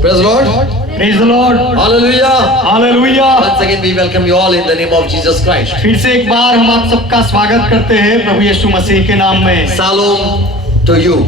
Praise the Lord. Praise the Lord. Hallelujah. Hallelujah. Once again we welcome you all in the name of Jesus Christ. फिर से एक बार हम आप सबका स्वागत करते हैं प्रभु यीशु मसीह के नाम में। Shalom to you.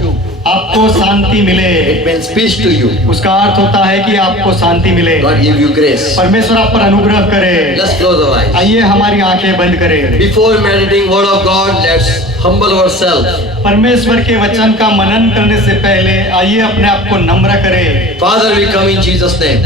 आपको शांति मिले। It means peace to you. उसका अर्थ होता है कि आपको शांति मिले। God give you grace. परमेश्वर आप पर अनुग्रह करे। Let's close our eyes. आइए हमारी आंखें बंद करें। Before meditating word of God, let's humble ourselves. परमेश्वर के वचन का मनन करने से पहले आइए अपने आप को नम्र करें। Father, we come in Jesus' name.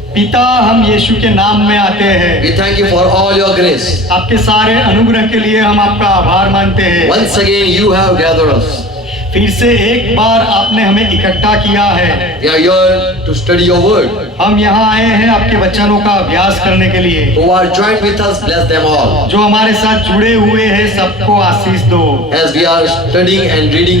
पिता, हम यीशु के नाम में आते हैं। We thank you for all your grace. आपके सारे अनुग्रह के लिए हम आपका आभार मानते हैं। Once again you have gathered us. फिर से एक बार आपने हमें इकट्ठा किया है। We are here to study your word. हम यहाँ आए हैं आपके वचनों का अभ्यास करने के लिए। Who are joined with us, bless them all. जो हमारे साथ जुड़े हुए हैं सबको आशीष दो। As we are studying and reading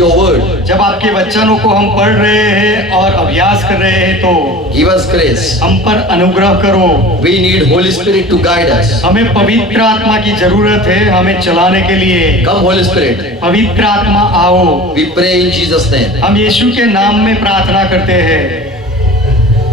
your word, जब आपके वचनों को हम पढ़ रहे हैं और अभ्यास कर रहे हैं तो give us grace. हम पर अनुग्रह करो। We need Holy Spirit to guide us. हमें पवित्र आत्मा की जरूरत है हमें चलाने के लिए। Come Holy Spirit. पवित्र आत्मा आओ। We pray in Jesus' name. हम यीशु के नाम में प्रार्थना करते हैं।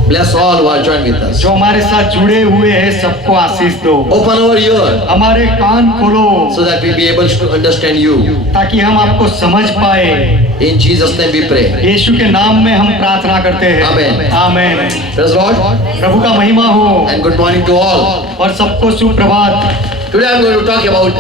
Bless all who are joined with us. जो हमारे साथ जुड़े हुए हैं सबको आशीष दो। Open our ear हमारे कान खोलो so that we be able to understand you. ताकि हम आपको समझ पाए। In Jesus' name we pray. यीशु के नाम में हम प्रार्थना करते हैं। Amen. Amen. Praise the Lord. प्रभु का महिमा हो। And good morning to all. और सबको सुप्रभात। Today I am going to talk about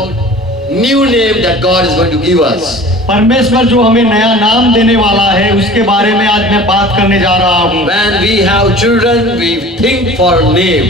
new name that God is going to give us. परमेश्वर जो हमें नया नाम देने वाला है उसके बारे में आज मैं बात करने जा रहा हूँ। When we have children, we think for name.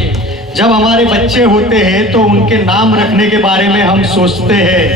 जब हमारे बच्चे होते हैं तो उनके नाम रखने के बारे में हम सोचते हैं।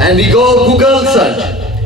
And we go Google search.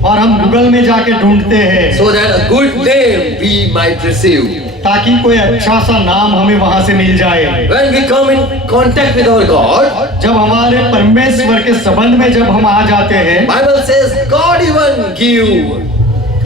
और हम गूगल में जाके ढूंढते हैं। So that a good name we might receive. ताकि कोई अच्छा सा नाम हमें वहाँ से मिल जाए। When we come in contact with our God, जब हमारे परमेश्वर के संबंध में जब हम आ जाते हैं, Bible says God even give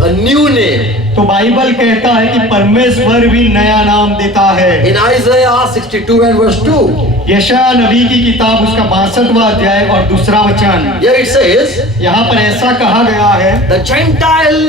a new name. तो बाइबल कहता है कि परमेश्वर भी नया नाम देता है। In Isaiah 62 and verse 2. यशायाह नबी की किताब उसका 62वां अध्याय और दूसरा वचन। Here it says, यहाँ पर ऐसा कहा गया है, the Gentile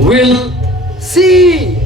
will see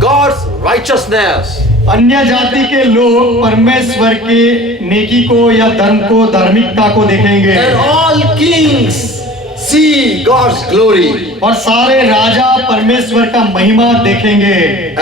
God's righteousness. अन्य जाति के लोग परमेश्वर के नेकी को या धर्म को धार्मिकता को देखेंगे। And all kings see God's glory. और सारे राजा परमेश्वर का महिमा देखेंगे।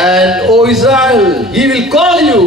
And O Israel, He will call you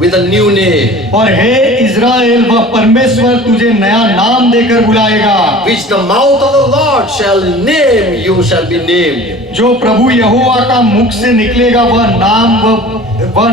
with a new name, और हे इज़राइल, वह परमेश्वर तुझे नया नाम देकर बुलाएगा। which the mouth of the Lord shall name, you shall be named. जो प्रभु यहोवा का मुख से निकलेगा वह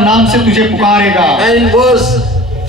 नाम से तुझे पुकारेगा। And verse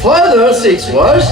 further 6 verse,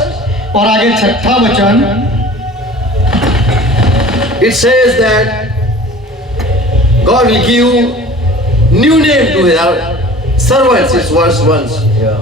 और आगे 6वां वचन, it says that God will give new name to their servants. It's verse 1. Yeah.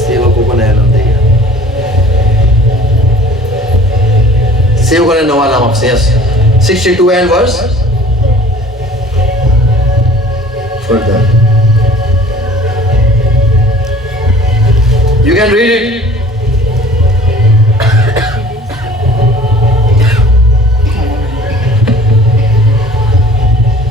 सेवकों को नया नाम देगा। सेवकों ने नया नाम आपसे। Yes. 62 and verse further. You can read it.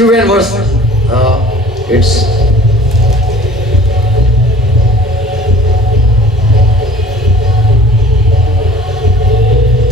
And verse, it's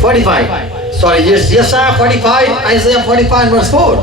45. Sorry, yes, Yesaya 45, Isaiah 45 and verse 4.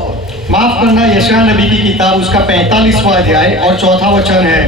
माफ करना, यशायाह नबी की किताब उसका 45वां अध्याय और 4था वचन है।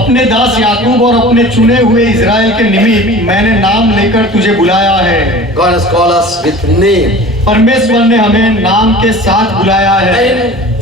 अपने दास याकूब और अपने चुने हुए इज़राइल के निमित्त मैंने नाम लेकर तुझे बुलाया है। God has called us with name. परमेश्वर ने हमें नाम के साथ बुलाया है।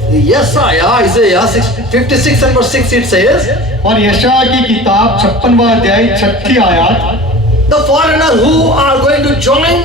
And Isaiah 56 and verse 6 it says, और यशायाह की किताब 56वां अध्याय 6ठी आयत, the foreigner who are going to join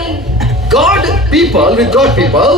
God people with God people,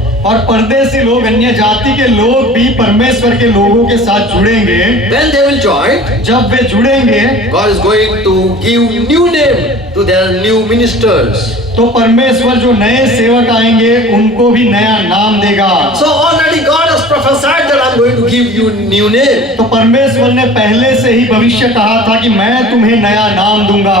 और परदेसी लोग, अन्य जाति के लोग भी परमेश्वर के लोगों के साथ जुड़ेंगे। When they will join, जब वे जुड़ेंगे God is going to give new name to their new ministers. तो परमेश्वर जो नए सेवक आएंगे उनको भी नया नाम देगा। So already God has prophesied that I'm going to give you new name. तो परमेश्वर ने पहले से ही भविष्य कहा था कि मैं तुम्हें नया नाम दूंगा।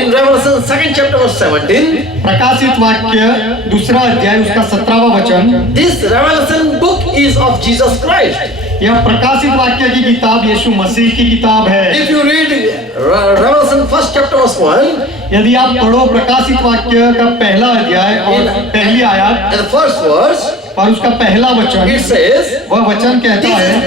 In Revelation 2nd chapter verse 17, प्रकाशित वाक्य 2 अध्याय उसका 17वां वचन। this Revelation book is of Jesus Christ. यह प्रकाशित वाक्य की किताब यीशु मसीह की किताब है। If you read Revelation 1st chapter verse 1, यदि आप पढ़ो प्रकाशित वाक्य का पहला अध्याय और पहली आयत and the first verse, और उसका पहला वचन, it says, वह वचन कहता this है is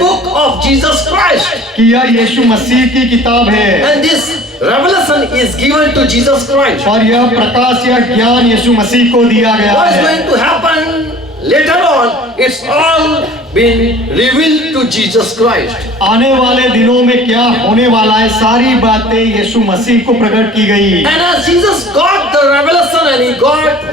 book of Jesus Christ. कि यह यीशु मसीह की किताब है And this revelation is given to Jesus Christ. और यह प्रकाश या ज्ञान यीशु मसीह को दिया गया What is है। going to happen later on, it's all been revealed to Jesus Christ. आने वाले दिनों में क्या होने वाला है, सारी बातें यीशु मसीह को प्रकट की गई। And as Jesus got the revelation and he got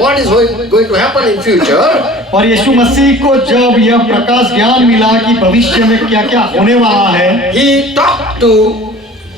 what is going to happen in future, और यीशु मसीह को जब यह प्रकाश ज्ञान मिला कि भविष्य में क्या क्या होने वाला है, he talked to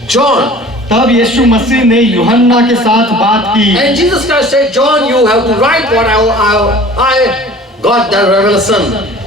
John. तब यीशु मसीह ने यूहन्ना के साथ बात की। And Jesus Christ said, John, you have to write what I got the revelation.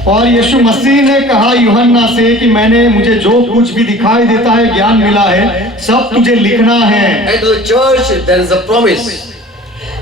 और यीशु मसीह ने कहा यूहन्ना से कि मुझे जो कुछ भी दिखाई देता है, ज्ञान मिला है, सब तुझे लिखना है। And to the church there is a promise.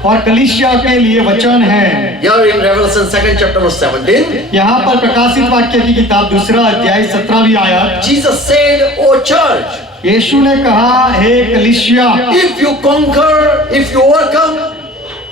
और कलीसिया के लिए वचन है। Here in Revelation 2nd chapter verse 17, यहाँ पर प्रकाशित वाक्य की किताब 2 अध्याय 17वीं आयत, Jesus said, O church, यीशु ने कहा, हे कलीसिया, if you conquer, if you overcome,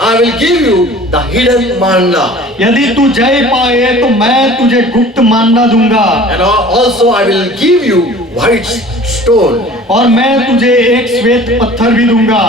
I will give you the hidden manna. यदि तू जय पाए तो मैं तुझे गुप्त मानना दूंगा। And also I will give you white stone. और मैं तुझे एक श्वेत पत्थर भी दूंगा।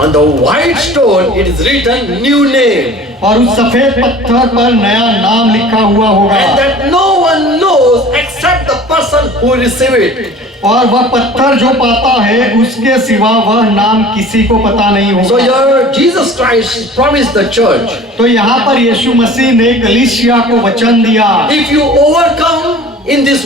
On the white stone it is written new name. और उस सफेद पत्थर पर नया नाम लिखा हुआ होगा। And that no one knows except the person who receive it. और वह पत्थर जो पाता है उसके सिवा वह नाम किसी को पता नहीं So होगा। here Jesus Christ promised the church, तो यहाँ पर यीशु मसीह ने कलीसिया को वचन दिया, if you overcome in this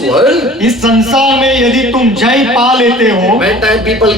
world, इस संसार में यदि तुम जय पा लेते हो, many times people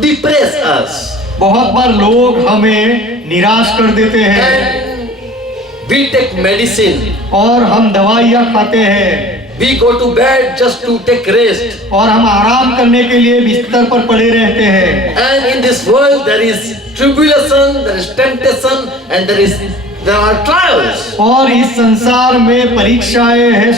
depress us बहुत बार लोग हमें निराश कर देते हैं and we take medicine. और हम दवाइयाँ खाते हैं We go to bed just to take rest. और हम आराम करने के लिए बिस्तर पर पड़े रहते हैं। And in this world there is tribulation, there is temptation, and there are trials. और इस संसार में परीक्षाएं है,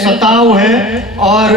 सताव है और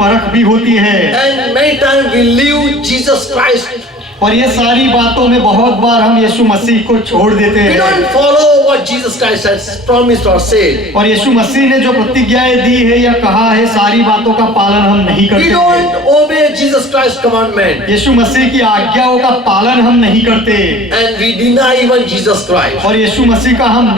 परख भी होती है। And many times we leave Jesus Christ. और ये सारी बातों में बहुत बार हम यीशु मसीह को छोड़ देते We हैं don't follow what Jesus Christ has promised or said. और यीशु मसीह ने जो प्रतिज्ञाएं दी है या कहा है, सारी बातों का पालन हम नहीं We करते हैं। don't obey Jesus Christ's commandment. यीशु मसीह की आज्ञाओं का पालन हम नहीं करते And we deny even Jesus Christ. और यीशु मसीह का हम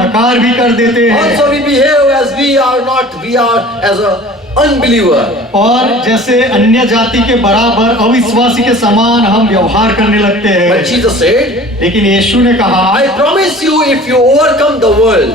नकार भी कर देते हैं। Also we behave as we are as a unbeliever. और जैसे अन्य जाति के बराबर अविश्वासी के समान हम व्यवहार करने लगते But हैं। Jesus said, लेकिन यीशु ने कहा I promise you if you overcome the world,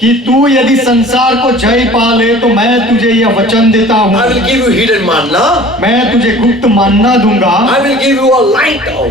कि तू यदि संसार को जय पा ले तो मैं तुझे यह वचन देता हूँ, I will give you hidden manna. मैं तुझे गुप्त मानना दूंगा I will give you a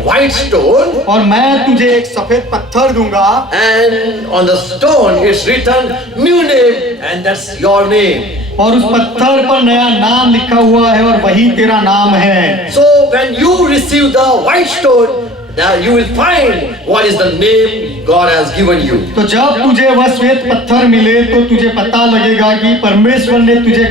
white stone. और मैं तुझे एक सफेद पत्थर दूंगा And on the stone it's written new name, and that's your name. और उस पत्थर पर नया नाम लिखा हुआ है और वही तेरा नाम है। So when you receive the white stone, now you will find what is the name God has given you. तो जब तुझे वह श्वेत पत्थर मिले तो तुझे पता लगेगा कि परमेश्वर ने तुझे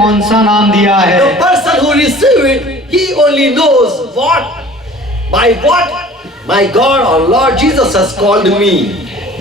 कौन सा नाम दिया है। The person who receive it, he only knows what my God or Lord Jesus has called me.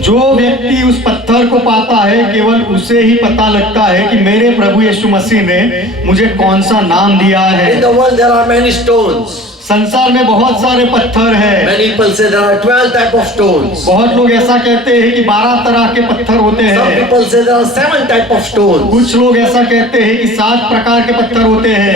जो व्यक्ति उस पत्थर को पाता है केवल उसे ही पता लगता है कि मेरे प्रभु यीशु मसीह ने मुझे कौन सा नाम दिया है। In the world there are many stones. संसार में बहुत सारे पत्थर हैं। Many people say there are 12 type of stones. बहुत लोग ऐसा कहते हैं कि 12 तरह के पत्थर होते Some हैं। people say there are 7 type of stones. कुछ लोग ऐसा कहते हैं कि 7 प्रकार के पत्थर होते हैं।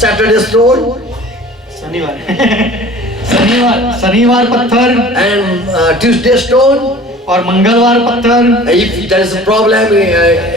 Saturday stone शनिवार पत्थर and Tuesday stone और मंगलवार पत्थर। If there is a problem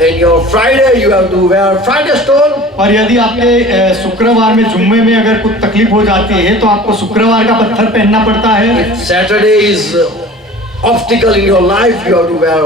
in your Friday, you have to wear Friday stone. और यदि आपके शुक्रवार में जुम्मे में अगर कुछ तकलीफ हो जाती है तो आपको शुक्रवार का पत्थर पहनना पड़ता है। If Saturday is obstacle in your life, you have to wear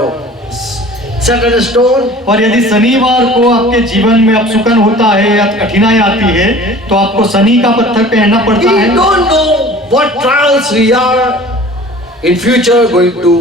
Saturday stone. और यदि शनिवार को आपके जीवन में अपशुकन होता है या कठिनाई आती है तो आपको शनि का पत्थर पहनना पड़ता We है। don't know what trials we are in future going to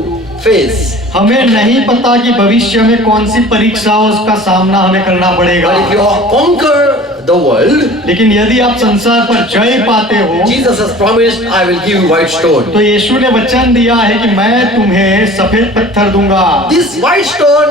face. हमें नहीं पता कि भविष्य में कौन सी परीक्षाओं का सामना हमें करना पड़ेगा। But if you conquer the world, लेकिन यदि आप संसार पर जय पाते हो Jesus has promised, I will give you white stone. तो यीशु ने वचन दिया है कि मैं तुम्हें सफेद पत्थर दूंगा। This white stone,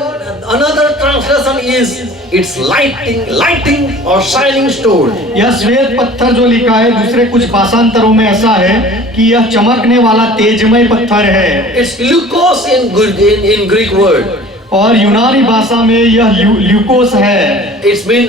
another translation is it's lighting or shining stone. यह श्वेत पत्थर जो लिखा है दूसरे कुछ भाषांतरों में ऐसा है कि यह चमकने वाला तेजमय पत्थर है। It's lukos in Greek word. और यूनानी भाषा में यह ल्यूकोस है। It's mean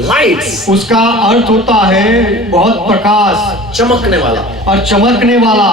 lights. उसका अर्थ होता है बहुत प्रकाश चमकने वाला. और चमकने वाला।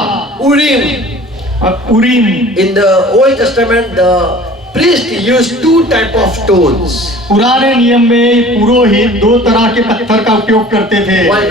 Urim. और उरीम। In the Old Testament, the priest used two type of stones. पुराने नियम में पुरोहित दो तरह के पत्थर का उपयोग करते थे। One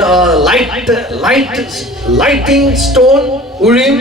lighting stone, Urim,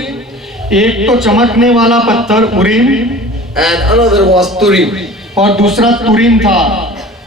एक तो चमकने वाला पत्थर उरीम and another was Turim. और दूसरा तुरीम था।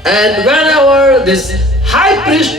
And whenever this high priest,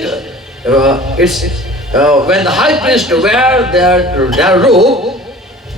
when the high priest wear their robe,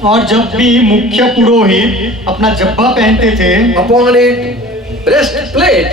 और जब भी मुख्य पुरोहित अपना जब्बा पहनते थे upon it breastplate,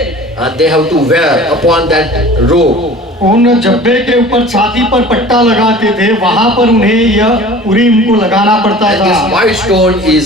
they have to wear upon that robe. उन जब्बे के ऊपर छाती पर पट्टा लगाते थे, वहां पर उन्हें यह उरीम को लगाना पड़ता And था। this white stone is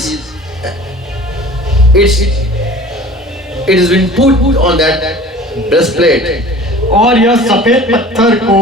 it has been put on that breastplate. और यह सफेद पत्थर को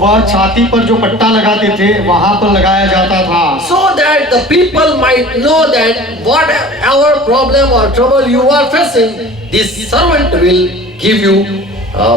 वह छाती पर जो पट्टा लगाते थे वहां पर लगाया जाता था। So that the people might know that whatever problem or trouble you are facing, this servant will give you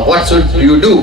what should you do.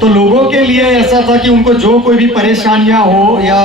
तो लोगों के लिए ऐसा था कि उनको जो कोई भी परेशानियां हो या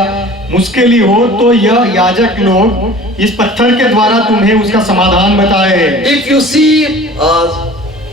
मुश्किल हो तो यह याजक लोग इस पत्थर के द्वारा तुम्हें उसका समाधान बताए। If you see a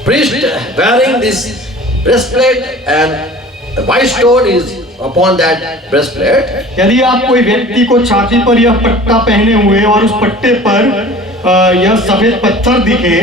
priest wearing this breastplate and the white stone is upon that breastplate, यदि आप कोई व्यक्ति को छाती पर यह पट्टा पहने हुए और उस पट्टे पर यह सफेद पत्थर दिखे,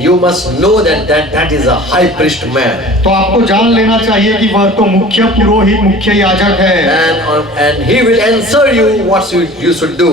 you must know that is a high priest man. तो आपको जान लेना चाहिए कि वह तो मुख्य पुरोहित मुख्य याजक है। And he will answer you what you should do.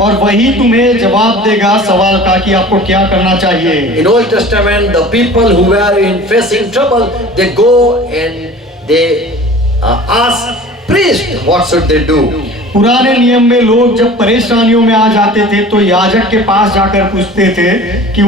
और वही तुम्हें जवाब देगा सवाल का कि आपको क्या करना चाहिए। In Old Testament, the people who were in facing trouble, they go and they ask priest what should they do. पुराने नियम में लोग जब परेशानियों में आ जाते थे तो याजक के पास जाकर पूछते थे कि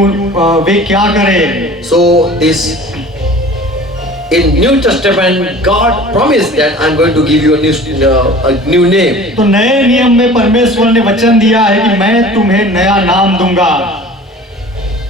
वे क्या करें। So this in New Testament, God promised that I'm going to give you a new name. तो नए नियम में परमेश्वर ने वचन दिया है कि मैं तुम्हें नया नाम दूंगा।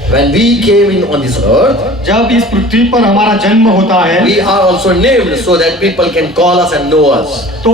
When we came in on this earth, जब इस पृथ्वी पर हमारा जन्म होता है we are also named so that people can call us and know us. तो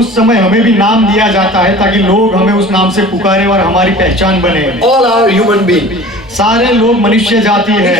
उस समय हमें भी नाम दिया जाता है ताकि लोग हमें उस नाम से पुकारे और हमारी पहचान बने। All are human beings. सारे लोग मनुष्य जाति है।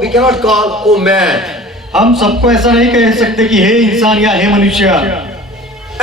We cannot call, oh man. हम सबको ऐसा नहीं कह सकते कि हे इंसान या हे मनुष्य।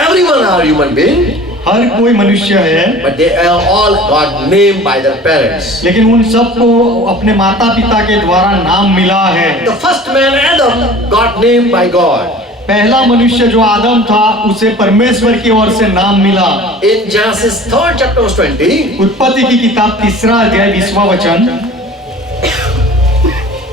Everyone are human being. हर कोई मनुष्य है। But they are all got named by their parents. लेकिन उन सबको अपने माता पिता के द्वारा नाम मिला है। The first man Adam got named by God. पहला मनुष्य जो आदम था उसे परमेश्वर की ओर से नाम मिला। In Genesis 3rd chapter 20, उत्पत्ति की किताब 3रा अध्याय 20वां वचन,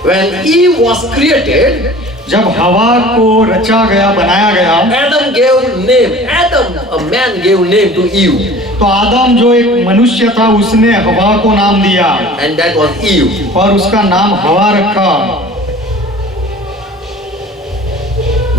when Eve was created, जब हवा को रचा गया बनाया गया, Adam gave name. Adam, a man, gave name to Eve, तो आदम जो एक मनुष्य था उसने हवा को नाम दिया and that was Eve. और उसका नाम हवा रखा।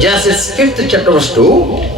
Genesis 5th chapter verse 2,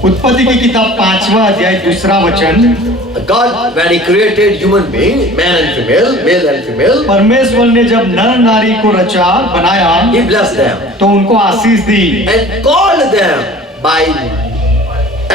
उत्पत्ति की किताब 5वां अध्याय 2रा वचन, God, when He created human being, man and female, male and female, परमेश्वर ने जब नर नारी को रचा बनाया He blessed them तो उनको आशीष दी and called them by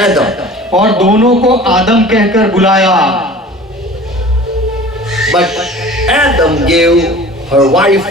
Adam. और दोनों को आदम कहकर बुलाया। But Adam gave her wife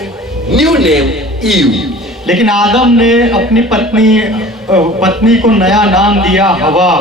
new name Eve. लेकिन आदम ने अपनी पत्नी को नया नाम दिया हवा।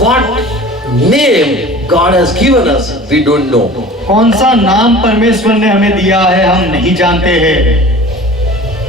What name God has given us, we don't know. कौन सा नाम परमेश्वर ने हमें दिया है हम नहीं जानते हैं,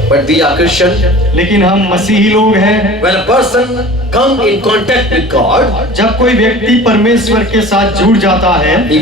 But we are Christian. लेकिन हम मसीही लोग हैं। When a person come in contact with God, जब कोई व्यक्ति परमेश्वर के साथ जुड़ जाता है he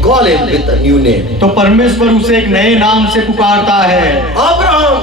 call him with a new name. तो परमेश्वर उसे एक नए नाम से पुकारता है। Abraham,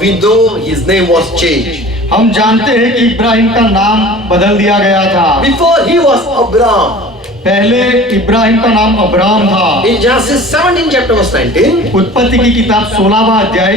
we know his name was changed. हम जानते हैं कि इब्राहिम का नाम बदल दिया गया था। Before he was Abraham. पहले इब्राहिम का नाम अब्राम था। In Genesis 17 chapter verse 19. उत्पत्ति की किताब 16वां अध्याय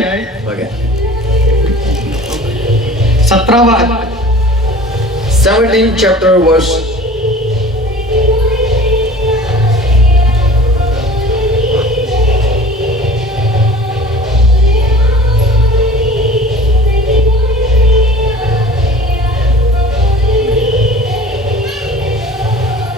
17वां 17 chapter verse 17.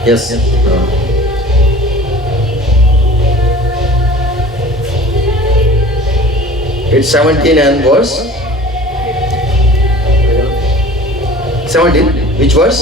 Yes. It's 17 and verse 17. Which verse?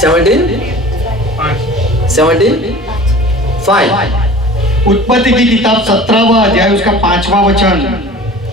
17? 17? 5. उत्पत्ति की किताब 17वां अध्याय उसका 5वां वचन।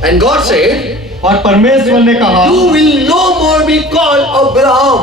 And God said, और परमेश्वर ने कहा you will no more be called Abraham,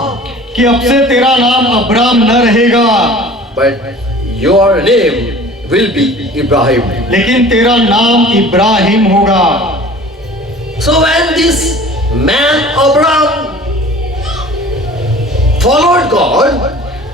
कि अब से तेरा नाम अब्राम न रहेगा, but your name will be Ibrahim. लेकिन तेरा नाम इब्राहिम होगा। So when this man Abraham followed God,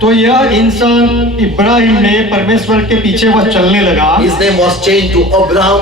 तो यह इंसान इब्राहिम ने परमेश्वर के पीछे वह चलने लगा, his name was changed to Abraham,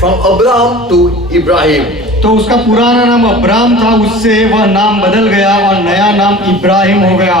from Abraham to Ibrahim. तो उसका पुराना नाम अब्राम था, उससे वह नाम बदल गया और नया नाम इब्राहिम हो गया।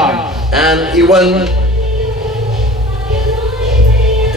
And even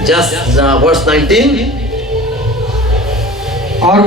just verse 19, और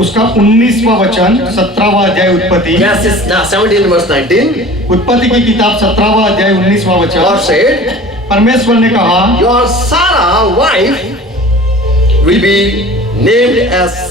उसका 19वां वचन 17वां अध्याय उत्पत्ति, yes, it's 17 verse 19. उत्पत्ति की किताब 17वां अध्याय 19वां God वचन। said, परमेश्वर ने कहा your Sarah wife will be named as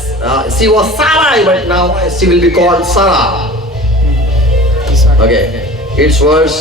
she was Sarai, but now she will be called Sarah. Okay, it's verse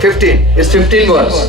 15. It's 15 verse.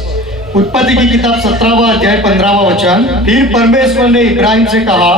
उत्पत्ति की किताब 17वां अध्याय 15वां वचन। फिर परमेश्वर ने इब्राहिम से कहा,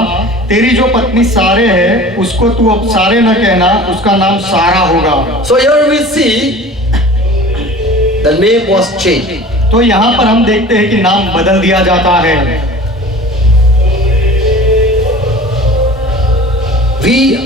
तेरी जो पत्नी सारे है उसको तू अब सारे न कहना, उसका नाम सारा होगा। So here we see the name was changed. तो यहाँ पर हम देखते हैं कि नाम बदल दिया जाता है।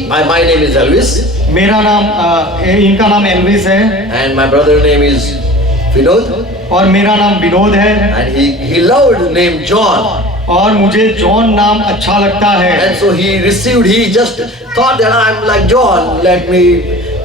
My name is Elvis, मेरा नाम इनका नाम एल्विस है and my brother name is Vinod, और मेरा नाम विनोद है, and he loved the name John, और मुझे जॉन नाम अच्छा लगता है। and so he just thought that I'm like John, let me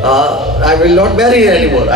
I will not marry anymore.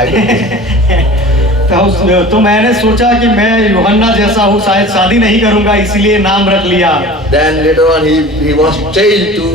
तो मैंने सोचा कि मैं यूहन्ना जैसा हूँ, शायद शादी नहीं करूंगा, इसलिए नाम रख लिया। Then later on he was changed to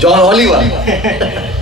John Oliver.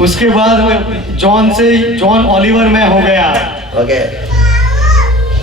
उसके बाद जॉन से जॉन ओलिवर में हो गया। Okay.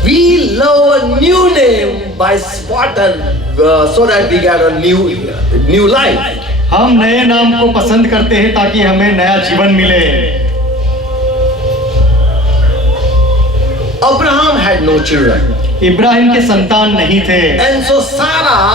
We love a new name by Spartan so that we get a new life. हम नए नाम को पसंद करते हैं ताकि हमें नया जीवन मिले। Abraham had no children. Ibrahim के संतान नहीं थे, And so Sarah,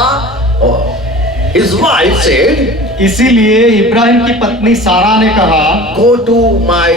his wife said, इसीलिए इब्राहिम की पत्नी सारा ने कहा, go to my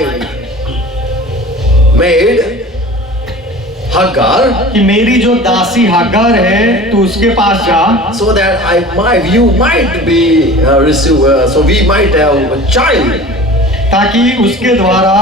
maid Hagar, कि मेरी जो दासी हागार है तू उसके पास जा, so that you might be so we might have a child. ताकि उसके द्वारा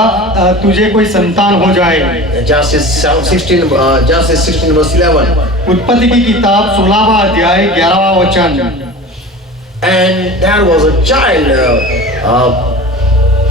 तुझे कोई संतान हो जाए। Genesis 16 verse 11. उत्पत्ति की किताब 16वां अध्याय 11वां वचन। And there was a child.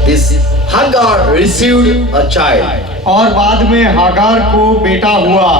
This Hagar received a child. और बाद में हागार को बेटा हुआ।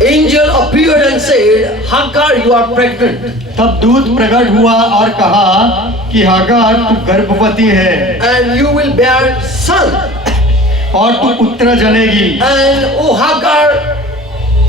angel appeared and said, Hagar, you are pregnant, तब दूत प्रकट हुआ और कहा कि हागार तू गर्भवती है and you will bear son. और तू पुत्र जनेगी। And oh Hagar,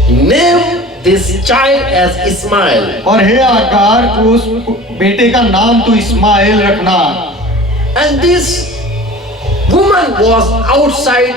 name this child as Ismail. और हे हागार उस बेटे का नाम तू इस्माइल रखना। And this woman was outside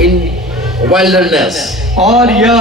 in wilderness. और यह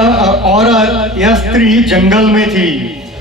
औरत यह स्त्री जंगल में थी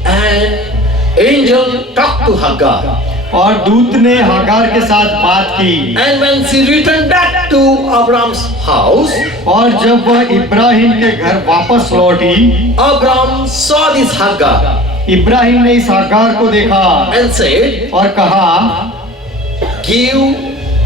And angel talked to Hagar. और दूत ने हागार के साथ बात की। And when she returned back to Abraham's house, और जब वह इब्राहिम के घर वापस लौटी, Abraham saw this Hagar Ibrahim ने इस हागार को देखा and said, और कहा give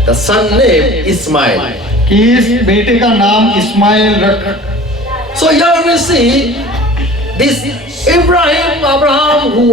the son name Ismail. कि इस बेटे का नाम इस्माइल रख। So here we see this Abraham who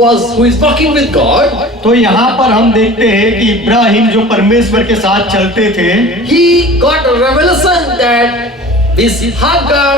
is walking with God. तो यहाँ पर हम देखते हैं कि इब्राहिम जो परमेश्वर के साथ चलते थे, He got a revelation that this Hagar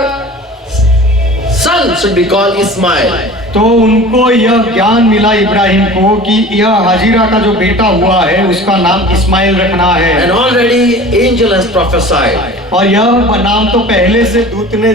son should be called Ismail. तो उनको यह ज्ञान मिला इब्राहिम को कि यह हाजिरा का जो बेटा हुआ है उसका नाम इस्माइल रखना है। And already angel has prophesied. और यह नाम तो पहले से दूत ने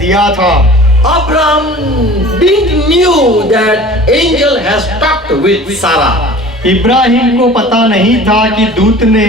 दिया था। Abraham didn't knew that angel has talked with Sarah. Ibrahim को पता नहीं था कि दूत ने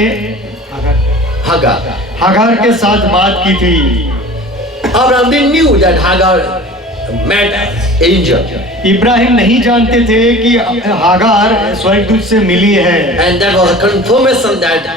Hagar. हागार के साथ बात की थी। Abraham didn't knew that Hagar met angel. Ibrahim नहीं जानते थे कि हागार स्वर्गदूत से मिली है। And that was a confirmation that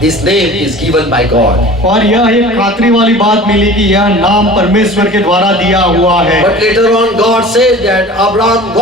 this name is given by God. और यह एक खातरी वाली बात मिली कि यह नाम परमेश्वर के द्वारा दिया हुआ है। But later on God said that Abraham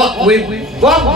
walk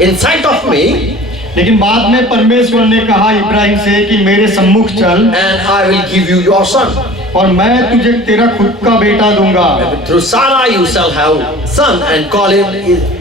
in sight of me लेकिन बाद में परमेश्वर ने कहा इब्राहिम से कि मेरे सम्मुख चल and I will give you your son. और मैं तुझे तेरा खुद का बेटा दूंगा। Through Sarah you shall have son and call him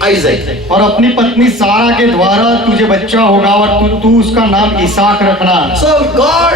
Isaac. और अपनी पत्नी सारा के द्वारा तुझे बच्चा होगा और तू उसका नाम इसहाक रखना। So God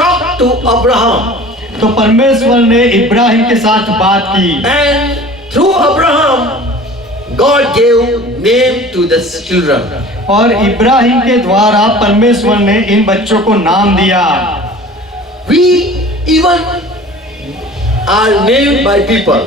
talked to Abraham. तो परमेश्वर ने इब्राहिम के साथ बात की And through Abraham God gave name to the children. और इब्राहिम के द्वारा परमेश्वर ने इन बच्चों को नाम दिया। We even are named by people.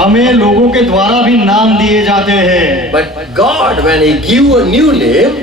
हमें लोगों के द्वारा भी नाम दिए जाते हैं। But God, when He give a new name,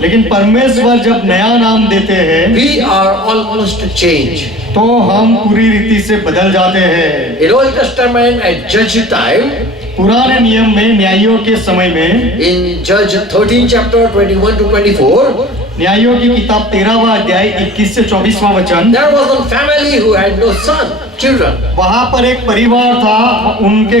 लेकिन परमेश्वर जब नया नाम देते हैं we are almost changed. तो हम पूरी रीति से बदल जाते हैं। In Old Testament at Judge time, पुराने नियम में न्यायों के समय में in Judge 13 chapter 21 to 24, न्यायों की किताब 13वां अध्याय 21 से 24वां वचन, there was one family who had no son, children, वहां पर एक परिवार था, उनके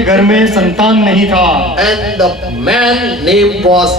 घर में संतान नहीं था and the man name was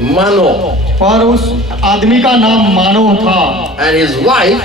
Mano, और उस आदमी का नाम मानो था and his wife,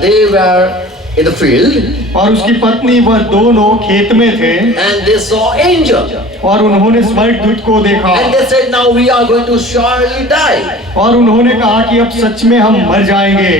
they were in the field, और उसकी पत्नी वह दोनों खेत में थे and they saw angel, और उन्होंने स्वर्गदूत को देखा and they said, now we are going to surely die. और उन्होंने कहा कि अब सच में हम मर जाएंगे।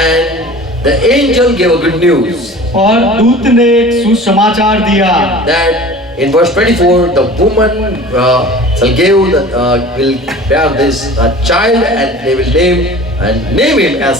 And the angel gave a good news और दूत ने एक सुसमाचार दिया that in verse 24 the woman shall give will bear this child and they will name him as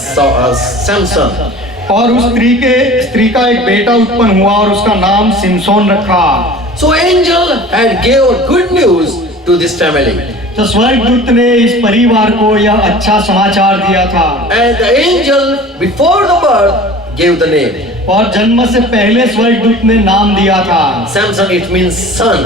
Samson. और उस स्त्री का एक बेटा उत्पन्न हुआ और उसका नाम सिमसोन रखा। So angel had gave good news to this family. तो स्वर्गदूत ने इस परिवार को यह अच्छा समाचार दिया था। And the angel before the birth gave the name. और जन्म से पहले स्वर्गदूत ने नाम दिया था। Samson, it means sun.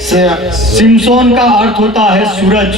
Samson का अर्थ होता है सूरज।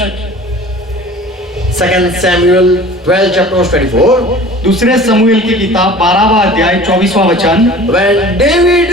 2 Samuel 12 chapter 24. दूसरे समूएल की किताब 12वां अध्याय 24वां वचन, When David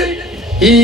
he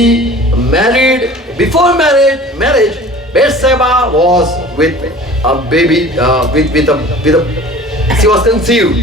married, before marriage, Bathsheba was with a baby, she was conceived.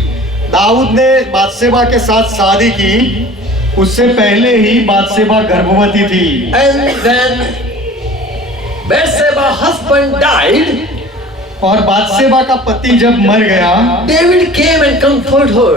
Dawood ने बादशेबा के साथ शादी की, उससे पहले ही बादशेबा गर्भवती थी। And when Bathsheba's husband died, और बादशेबा का पति जब मर गया, David came and comforted her.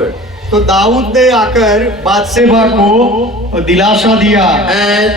तो दाऊद ने आकर बादशेबा को दिलासा दिया। And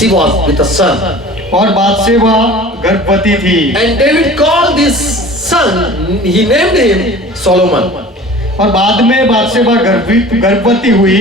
she was with a son. और बादशेबा गर्भवती थी। And David called this son, he named him Solomon. और बाद में बादशेबा गर्भवती हुई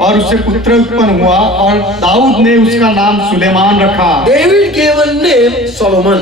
और उससे पुत्र उत्पन्न हुआ और दाऊद ने उसका नाम सुलेमान रखा। David gave a name Solomon.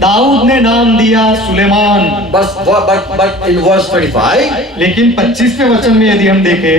Dawood ने नाम दिया सुलेमान। But in verse 25, लेकिन 25वें वचन में यदि हम देखें,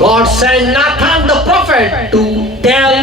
God sent Nathan the prophet to tell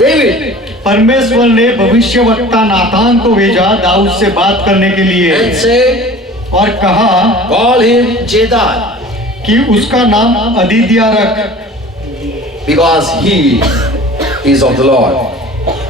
David परमेश्वर ने भविष्यवक्ता नातान को भेजा दाऊद से बात करने के लिए and said, और कहा call him Jedad, कि उसका नाम अदीदिया रख, because he is of the Lord.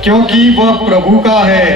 क्योंकि वह प्रभु का है।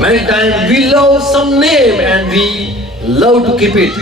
Many times we love some name and we love to keep it.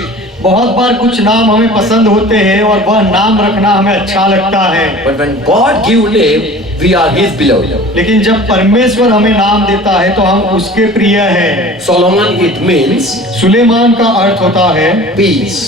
बहुत बार कुछ नाम हमें पसंद होते हैं और वह नाम रखना हमें अच्छा लगता है। But when God give name, we are His beloved. लेकिन जब परमेश्वर हमें नाम देता है तो हम उसके प्रिय हैं। Solomon, it means सुलेमान का अर्थ होता है peace.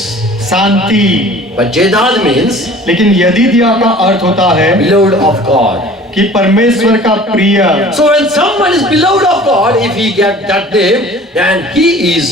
Shanti. But Jedad means लेकिन यदीदिया का अर्थ होता है beloved of God. कि परमेश्वर का प्रिय। So when someone is beloved of God, if he get that name, then he is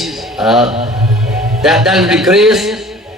that will be grace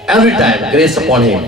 every time, grace upon him.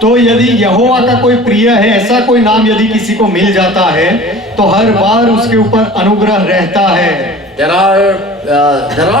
तो यदि यहोवा का कोई प्रिय है, ऐसा कोई नाम यदि किसी को मिल जाता है तो हर बार उसके ऊपर अनुग्रह रहता है। There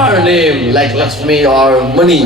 are name like Lakshmi or money.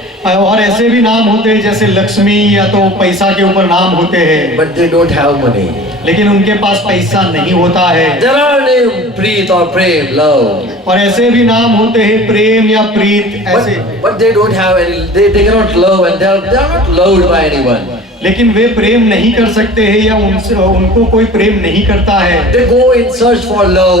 और ऐसे भी नाम होते हैं जैसे लक्ष्मी या तो पैसा के ऊपर नाम होते हैं, But they don't have money. लेकिन उनके पास पैसा नहीं होता है। There are name Preet or Prem, love. और ऐसे भी नाम होते हैं प्रेम या प्रीत ऐसे, But they don't have any. They cannot love and they are not loved by anyone. लेकिन वे प्रेम नहीं कर सकते हैं या उनको कोई प्रेम नहीं करता है। They go in search for love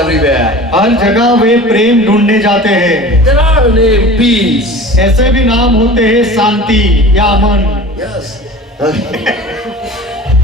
everywhere. हर जगह वे प्रेम ढूंढने जाते हैं। There are name Peace. ऐसे भी नाम होते हैं शांति या अमन। Yes.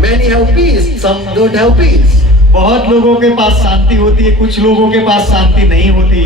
Many have peace, some don't have peace. बहुत लोगों के पास शांति होती है, कुछ लोगों के पास शांति नहीं होती।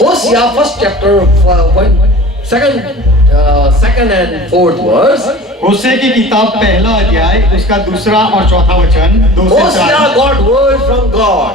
Hosea, first chapter, second and fourth verse. होशे की किताब पहला अध्याय उसका दूसरा और चौथा वचन 2 से 4। Hosea got word from God.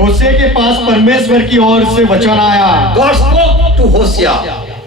होशे के पास परमेश्वर की ओर से वचन आया। God spoke to Hosea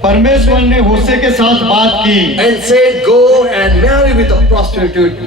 परमेश्वर ने होशे के साथ बात की and said, "Go and marry with a prostitute."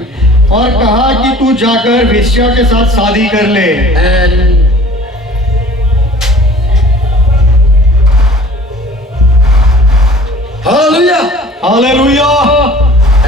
और कहा कि तू जाकर वेश्या के साथ शादी कर ले। And hallelujah. Hallelujah.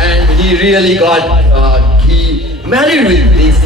And he really he married with this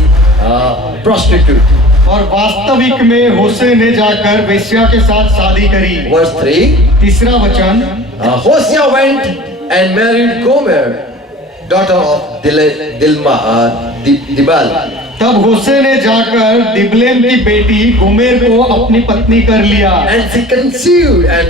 prostitute. और वास्तविक में होशे ने जाकर वेश्या के साथ शादी करी। Verse 3. तीसरा वचन, Hosea went and married Gomer, daughter of Dibal. तब होशे ने जाकर दिबलेम की बेटी गोमेर को अपनी पत्नी कर लिया And she conceived and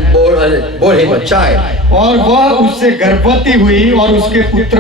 bore him a child. और वह उससे गर्भवती हुई और उसके पुत्र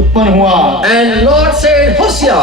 उत्पन्न हुआ। And Lord said, Hosea,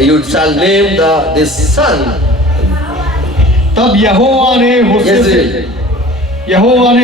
you shall name this son तब यहोवा ने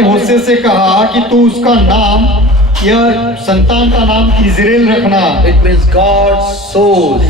होशे से कहा कि तू उसका नाम, यह संतान का नाम इज़राइल रखना। It means God shows.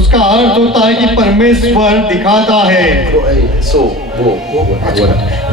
उसका अर्थ होता है कि परमेश्वर दिखाता है।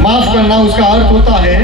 माफ करना, उसका अर्थ होता है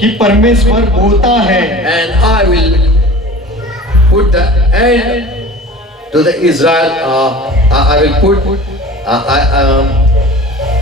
कि परमेश्वर बोलता है। And I will put the end to the Israel.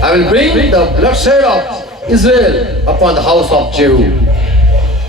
I will bring the bloodshed of Israel upon the house of Jehu.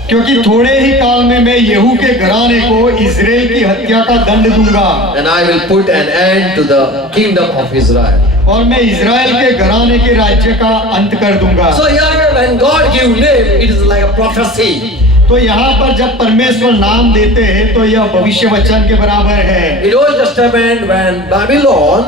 क्योंकि थोड़े ही काल में मैं यहू के घराने को इज़राइल की हत्या का दंड दूंगा। And I will put an end to the kingdom of Israel. और मैं इज़राइल के घराने के राज्य का अंत कर दूंगा। So here when God give name, it is like a prophecy. तो यहाँ पर जब परमेश्वर नाम देते हैं तो यह भविष्य वचन के बराबर है। In Old Testament, when Babylon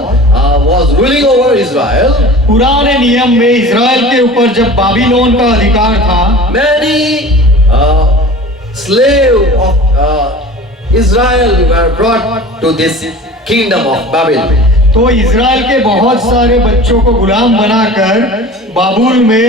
was ruling over Israel, पुराने नियम में इज़राइल के ऊपर जब बाबिलोन का अधिकार था, many slave of Israel were brought to this kingdom of Babylon. तो इजराइल के बहुत सारे बच्चों को गुलाम बनाकर बाबुल में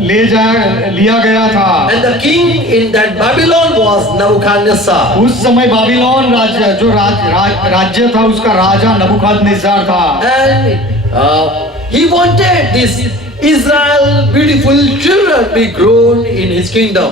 लिया गया था। And the king in that Babylon was Nebuchadnezzar. उस समय बाबिलोन राज्य था, उसका राजा नबूकदनेस्सर था। And he wanted this Israel beautiful children be grown in his kingdom.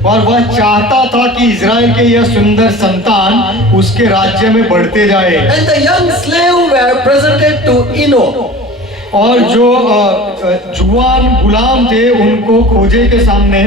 और वह चाहता था कि इजराइल के यह सुंदर संतान उसके राज्य में बढ़ते जाए। And the young slave were presented to Enoch. और जो जुआन गुलाम थे उनको खोजे के सामने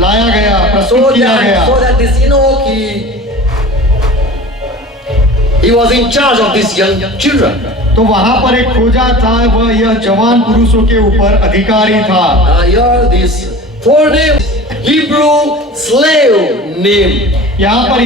लाया गया, प्रस्तुत किया गया। So that this Enoch he was in charge of these young children. तो वहां पर एक खोजा था, वह यह जवान पुरुषों के ऊपर अधिकारी था। Here these 4 names, Hebrew slave name. यहाँ पर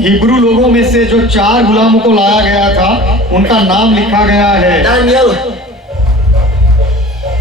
हिब्रू लोगों में से जो 4 गुलामों को लाया गया था उनका नाम लिखा गया है। Daniel,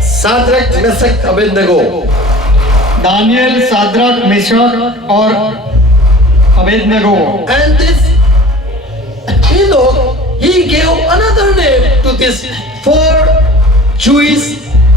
Shadrach, Meshach, Abednego. Daniel, Shadrach, Meshach और Abednego. And this Enoch, he gave another name to these 4 Jewish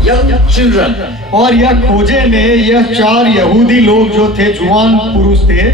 young children. और यह खोजे ने यह 4 यहूदी लोग जो थे, जुआन पुरुष थे,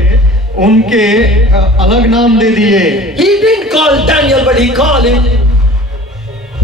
उनके अलग नाम दे दिए। He didn't call Daniel, but he called him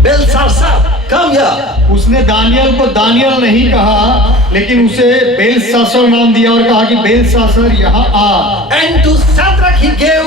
Belshazzar. Come here. उसने दानियल को दानियल नहीं कहा, लेकिन उसे बेलशास्सर नाम दिया और कहा कि बेलशास्सर यहाँ आ। And to Shadrach he gave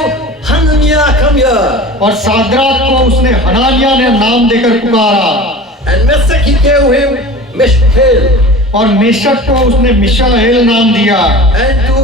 Hananiah, come here. और साद्राक को उसने हनानिया ने नाम देकर पुकारा। And Meshach he gave him Mishael. और मेशक को उसने मिशाएल नाम दिया। And to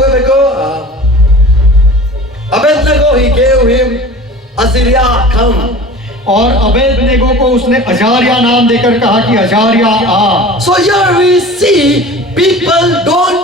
Abednego he gave him Azariah, come. और अबेदनेगो को उसने अजारिया नाम देकर कहा कि अजारिया आ। So here we see people don't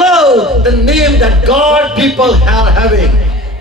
love the name that God people are having.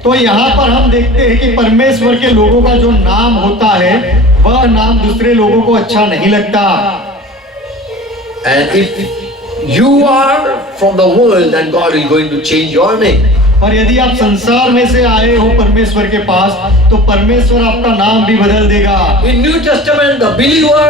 तो यहाँ पर हम देखते हैं कि परमेश्वर के लोगों का जो नाम होता है वह नाम दूसरे लोगों को अच्छा नहीं लगता। And if you are from the world, then God is going to change your name. और यदि आप संसार में से आए हो परमेश्वर के पास, तो परमेश्वर आपका नाम भी बदल देगा। In New Testament, the believer,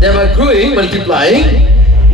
they were growing, multiplying.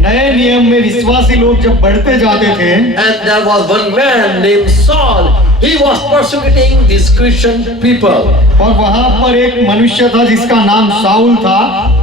नए नियम में विश्वासी लोग जब बढ़ते जाते थे, And there was one man named Saul. He was persecuting these Christian people. और वहाँ पर एक मनुष्य था जिसका नाम साउल था,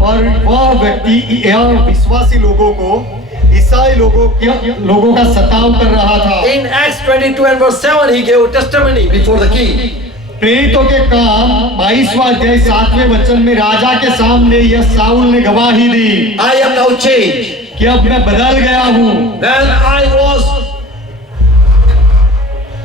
और वह व्यक्ति यह विश्वासी लोगों को, ईसाई लोगों का सताव कर रहा था। In Acts 22 and verse 7, he gave testimony before the king. प्रेरितों के काम 22वां अध्याय 7वें वचन में राजा के सामने यह साउल ने गवाही दी। I am now changed. कि अब मैं बदल गया हूँ। When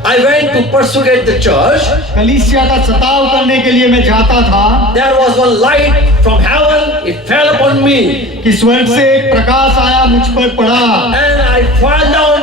I went to persecute the church. कलीसिया का सताव करने के लिए मैं जाता था। There was one light from heaven. It fell upon me. कि स्वर्ग से एक प्रकाश आया, मुझ पर पड़ा। And I fell down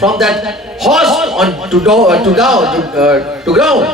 from that horse to ground.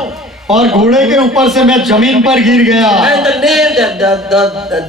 और घोड़े के ऊपर से मैं जमीन पर गिर गया। And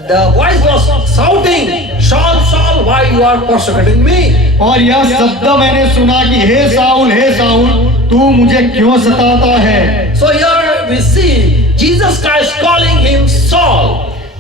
the voice was shouting, Saul, Saul, why you are persecuting me? और यह शब्द मैंने सुना कि हे साउल, तू मुझे क्यों सताता है? So here we see Jesus Christ calling him Saul.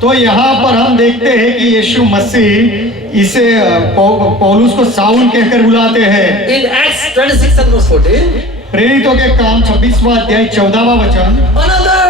तो यहाँ पर हम देखते हैं कि यीशु मसीह इसे पौलुस को साउल कहकर बुलाते हैं। In Acts 26 and verse 14. प्रेरितों के काम 26वां अध्याय 14वां वचन। Another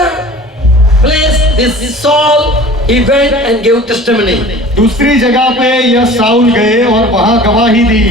place, this Saul, he went and gave testimony. दूसरी जगह पे यह साउल गए और वहाँ गवाही दी।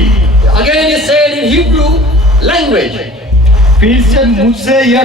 Again he said in Hebrew language. फिर से मुझसे यह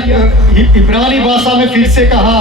इब्रानी भाषा में फिर से कहा,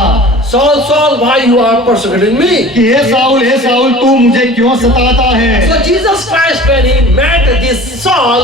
Saul, Saul, why you are persecuting me? कि हे साउल, तू मुझे क्यों सताता है? So Jesus Christ, when he met this Saul,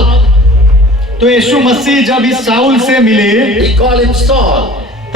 तो यीशु मसीह जब इस साउल से मिले, he called him Saul.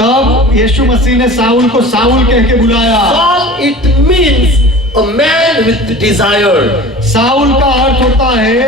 तब यीशु मसीह ने साउल को साउल कह के बुलाया। Saul, it means a man with desire. Saul का अर्थ होता है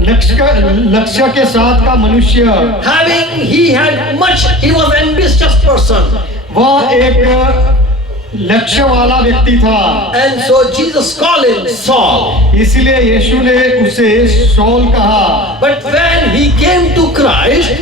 लक्ष्य के साथ का मनुष्य। He was an ambitious person. वह एक लक्ष्य वाला व्यक्ति था। And so Jesus called him Saul. इसलिए यीशु ने उसे शौल कहा। But when he came to Christ,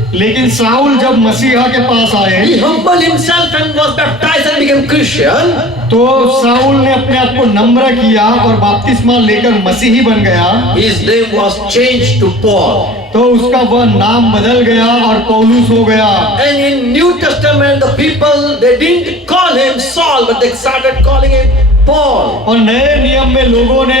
लेकिन साउल जब मसीहा के पास आए he humbled himself and was baptized and became Christian. तो साउल ने अपने आप को नम्र किया और बपतिस्मा लेकर मसीही बन गया। His name was changed to Paul. तो उसका वह नाम बदल गया और पौलुस हो गया। And in New Testament, the people, they didn't call him Saul, but they started calling him Paul. और नए नियम में लोगों ने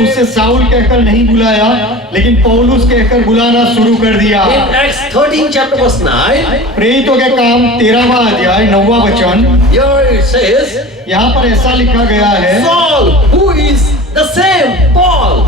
उसे साउल कहकर नहीं बुलाया, लेकिन पौलुस कहकर बुलाना शुरू कर दिया। In Acts 13 chapter verse 9, प्रेरितों के काम 13वां अध्याय 9वां वचन, here it says, यहाँ पर ऐसा लिखा गया है Saul, who is the same Paul.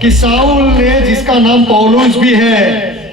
कि साउल ने, जिसका नाम पौलुस भी है,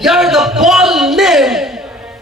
Here the Paul name,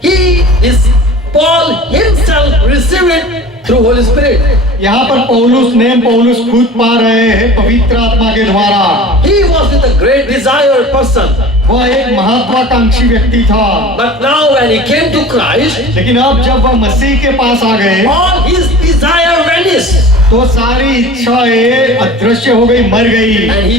he is Paul himself received it through Holy Spirit. यहाँ पर पौलुस नेम पौलुस खुद पा रहे हैं पवित्र आत्मा के द्वारा। He was with a great desired person. वह एक महत्वाकांक्षी व्यक्ति था, But now when he came to Christ, लेकिन अब जब वह मसीह के पास आ गए all his desire vanished तो सारी इच्छाएं अदृश्य हो गई, मर गई, and he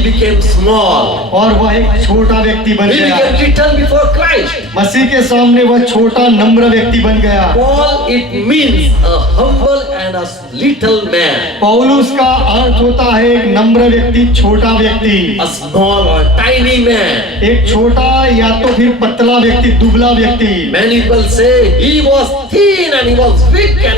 became small. और वह एक छोटा व्यक्ति बन He गया। became little before Christ. मसीह के सामने वह छोटा नम्र व्यक्ति बन गया। Paul, it means a humble and a little man. पौलुस का अर्थ होता है एक नम्र व्यक्ति, छोटा व्यक्ति, A small or tiny man. एक छोटा या तो फिर पतला व्यक्ति, दुबला व्यक्ति। Many people say he was thin and he was weak and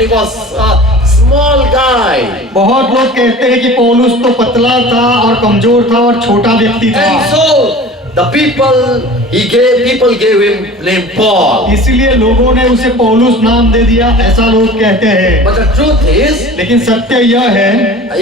he was a small guy. बहुत लोग कहते हैं कि पौलुस तो पतला था और कमजोर था और छोटा व्यक्ति था, And so the people gave him name Paul. इसलिए लोगों ने उसे पौलुस नाम दे दिया, ऐसा लोग कहते हैं। But the truth is, लेकिन सत्य यह है,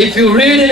if you read in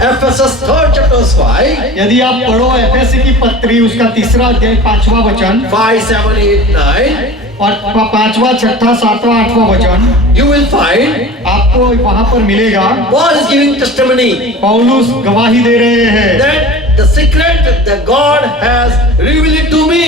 Ephesus 3rd chapter 5, यदि आप पढ़ो एफएसी की पत्री उसका 3रा अध्याय 5वां वचन 5, 7, 8, 9, और 5वां, 6वां, 7वां, 8वां वचन, you will find आपको वहां पर मिलेगा। Paul is giving testimony पौलुस गवाही दे रहे हैं that the secret that God has revealed to me.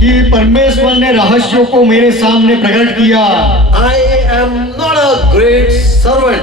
कि परमेश्वर ने रहस्यों को मेरे सामने प्रकट किया। I am not a great servant.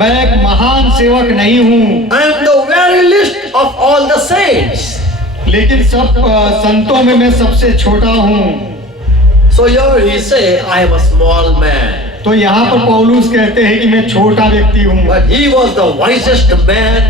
मैं एक महान सेवक नहीं हूँ, I am the very least of all the saints. लेकिन सब संतों में मैं सबसे छोटा हूँ। So here he say, I am a small man. तो यहाँ पर पौलुस कहते हैं कि मैं छोटा व्यक्ति हूँ, But he was the wisest man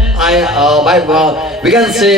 we can say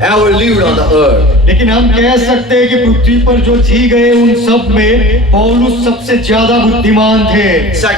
ever lived on the earth. लेकिन हम कह सकते हैं कि पृथ्वी पर जो जी गए उन सब में पौलुस सबसे ज्यादा बुद्धिमान थे। 2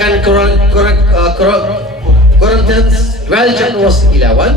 Corinthians 12 chapter verse 11.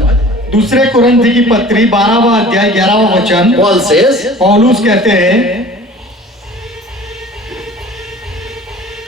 दूसरे कुरिन्थी की पत्री 12वां अध्याय 11वां वचन, Paul says, पौलुस कहते हैं,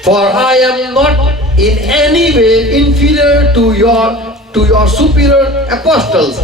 For I am not in any way inferior to your superior apostles,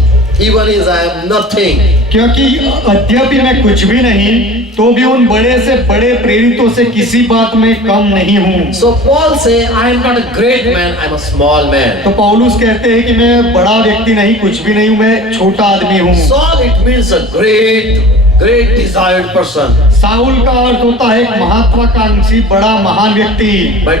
even as I am nothing. क्योंकि यद्यपि मैं कुछ भी नहीं, तो भी उन बड़े से बड़े प्रेरितों से किसी बात में कम नहीं हूँ। So Paul say, I am not a great man, I am a small man. तो पौलुस कहते हैं कि मैं बड़ा व्यक्ति नहीं, कुछ भी नहीं हूँ, मैं छोटा आदमी हूँ। Saul, it means a great desired person. Saul का अर्थ होता है एक महत्वाकांक्षी, बड़ा महान व्यक्ति। But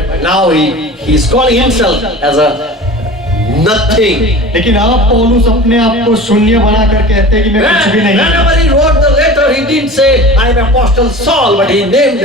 now he is calling himself as a nothing. लेकिन अब पौलुस अपने आप को शून्य बनाकर कहते हैं कि मैं कुछ भी नहीं। Whenever he wrote the letter, he didn't say I am Apostle Saul, but he named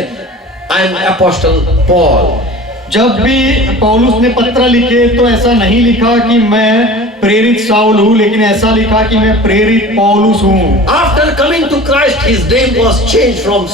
I am Apostle Paul. जब भी पौलुस ने पत्र लिखे तो ऐसा नहीं लिखा कि मैं प्रेरित साउल हूँ, लेकिन ऐसा लिखा कि मैं प्रेरित पौलुस हूँ। After coming to Christ, his name was changed from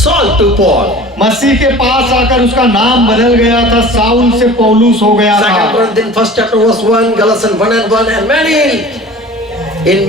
Saul to Paul. मसीह के पास आकर उसका नाम बदल गया था, साउल से पौलुस हो गया 2 था। Corinthians 1st chapter verse 1, Galatians 1:1, and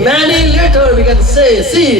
many later we can say, see,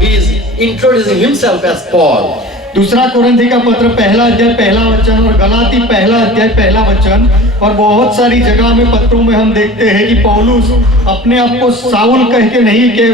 he is introducing himself as Paul. दूसरा कुरिन्थी का पत्र 1 अध्याय 1 वचन और गलाती 1 अध्याय 1 वचन और बहुत सारी जगह में पत्रों में हम देखते हैं कि पौलुस अपने आप को साउल कह के नहीं के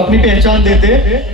अपनी पहचान देते,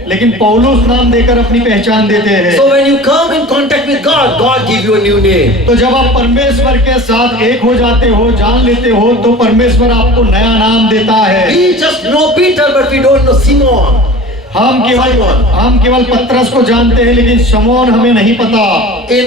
लेकिन पौलुस नाम देकर अपनी पहचान देते हैं। So when you come in contact with God, God give you a new name. तो जब आप परमेश्वर के साथ एक हो जाते हो, जान लेते हो, तो परमेश्वर आपको नया नाम देता है। We just know Peter, but we don't know Simon. हम केवल पत्रस को जानते हैं, लेकिन शमौन हमें नहीं पता। In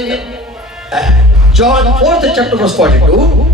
John 4th chapter verse 42,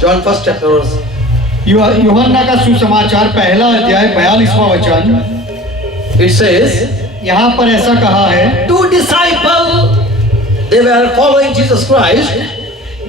John 1st chapter verse यूहन्ना का सुसमाचार 1 अध्याय 42वां वचन, it says, यहाँ पर ऐसा कहा है, 2 disciples, they were following Jesus Christ.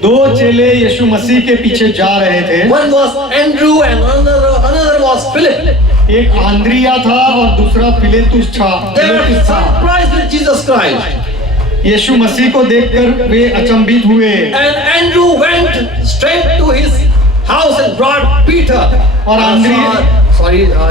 2 चेले यीशु मसीह के पीछे जा रहे थे। One was Andrew and another was Philip. एक आंद्रिया था और दूसरा फिलेतुस था। They were surprised with Jesus Christ. यीशु मसीह को देखकर वे अचंभित हुए। And Andrew went straight to his house and brought Peter. और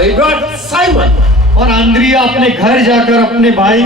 he brought Simon. और आंद्रिया अपने घर जाकर अपने भाई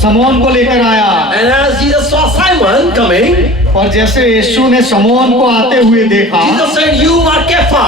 समौन को लेकर आया। And as Jesus saw Simon coming, और जैसे यीशु ने समौन को आते हुए देखा, Jesus said, "You are Kepha."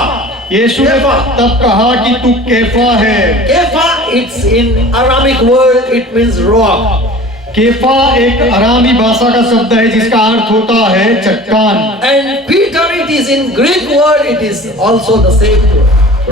यीशु ने तब कहा कि तू केफा है। Kepha, it's in Aramic word, it means rock. केफा एक अरामी भाषा का शब्द है जिसका अर्थ होता है चट्टान। And Peter, it is in Greek word, it is also the same word,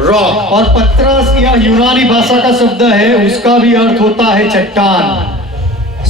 rock. और पत्रस यह यूनानी भाषा का शब्द है, उसका भी अर्थ होता है चट्टान।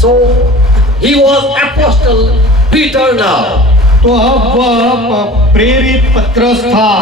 So he was apostle Peter now. तो अब वह प्रेरित पत्रस था।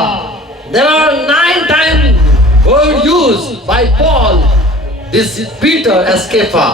There are 9 times word used by Paul, this Peter as Kepha.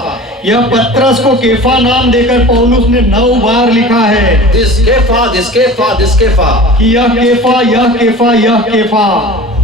यह पत्रस को केफा नाम देकर पौलुस ने 9 बार लिखा है। This Kepha, this Kepha, this Kepha. कि यह केफा, यह केफा, यह केफा।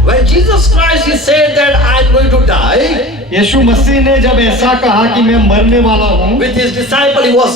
When Jesus Christ he said that I am going to die, यीशु मसीह ने जब ऐसा कहा कि मैं मरने वाला हूँ, with his disciple he was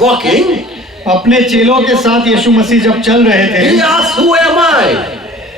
walking. अपने चेलों के साथ यीशु मसीह जब चल रहे थे, He asked, "Who am I?"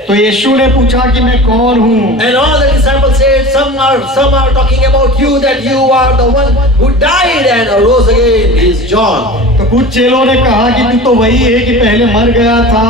तो यीशु ने पूछा कि मैं कौन हूँ। And all the disciples said, some are talking about you, that you are the one who died and arose again. Is John. तो कुछ चेलों ने कहा कि तू तो वही है कि पहले मर गया था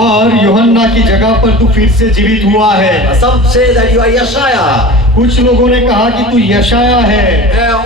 और यूहन्ना की जगह पर तू फिर से जीवित हुआ है। Some say that you are Yeshaya, कुछ लोगों ने कहा कि तू यशाया है,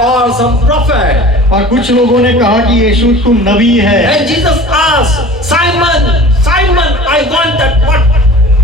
or some prophet. और कुछ लोगों ने कहा कि यीशु तू नबी है। And Jesus asked, Simon, Simon, I want that. What?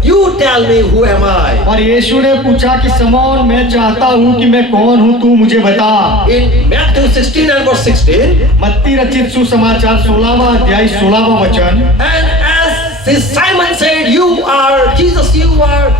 You tell me, who am I? और यीशु ने पूछा कि समौन, मैं चाहता हूँ कि मैं कौन हूँ, तू मुझे बता। In Matthew 16 and verse 16. मत्ती रचित सुसमाचार 16वां अध्याय 16वां वचन। And as Simon said, you are Jesus, you are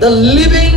the living,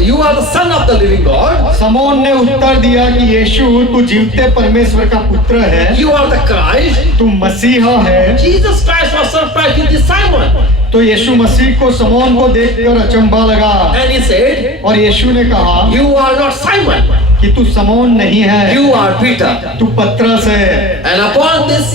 you are the son of the living God. समौन ने उत्तर दिया कि यीशु तू जीवते परमेश्वर का पुत्र है, You are the Christ. तू मसीहा है। Jesus Christ was surprised with this Simon. तो यीशु मसीह को समौन को देखकर अचंभा लगा And he said, और यीशु ने कहा you are not Simon, कि तू समौन नहीं है, you are Peter. तू पत्रस है। And upon this,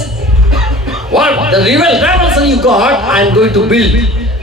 what the revelation you got, I am going to build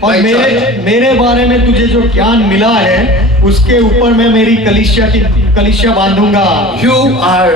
और my church. मेरे बारे में तुझे जो ज्ञान मिला है उसके ऊपर मैं मेरी कलीसिया बांधूंगा। You are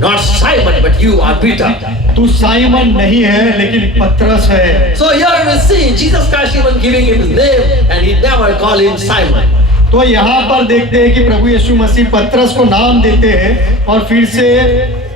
not Simon, but you are Peter. तू साइमन नहीं है लेकिन पत्रस है। So here we see Jesus Christ even giving him his name, and he never called him Simon. तो यहाँ पर देखते हैं कि प्रभु यीशु मसीह पत्रस को नाम देते हैं और फिर से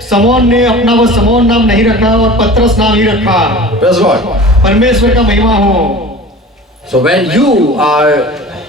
समौन ने अपना वह समौन नाम नहीं रखा और पत्रस नाम ही रखा। Praise God. परमेश्वर का महिमा हो। So when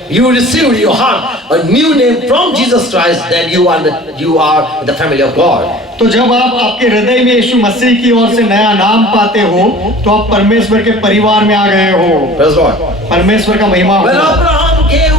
you received your heart a new name from Jesus Christ, then you are the family of God. तो जब आप आपके हृदय में यीशु मसीह की ओर से नया नाम पाते हो तो आप परमेश्वर के परिवार में आ गए हो। Praise God. परमेश्वर का महिमा When हो। Abraham gave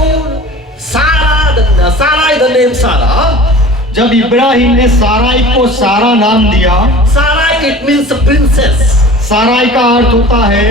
Sarai the name Sarah, जब इब्राहिम ने साराई को सारा नाम दिया, Sarai it means a princess. साराई का अर्थ होता है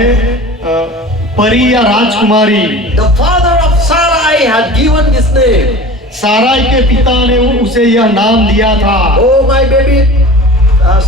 परी या राजकुमारी। The father of Sarai had given this name. साराई के पिता ने उसे यह नाम दिया था। Oh my baby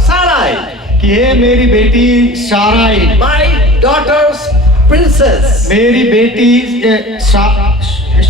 Sarai, कि हे मेरी बेटी साराई, my daughter's princess. मेरी बेटी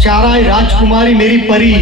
साराई राजकुमारी, मेरी परी।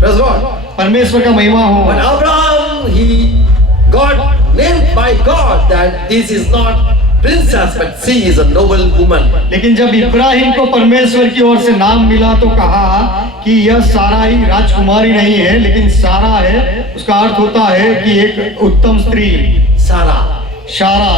Praise God. परमेश्वर का महिमा When हो। Abraham he got named by God that this is not princess but she is a noble woman. लेकिन जब इब्राहिम को परमेश्वर की ओर से नाम मिला तो कहा कि यह साराई राजकुमारी नहीं है लेकिन सारा है, उसका अर्थ होता है कि एक उत्तम स्त्री। Sarah. सारा।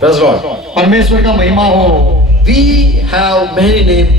Praise God. परमेश्वर का महिमा हो। We have many names,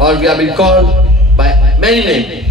or we have been called by many names.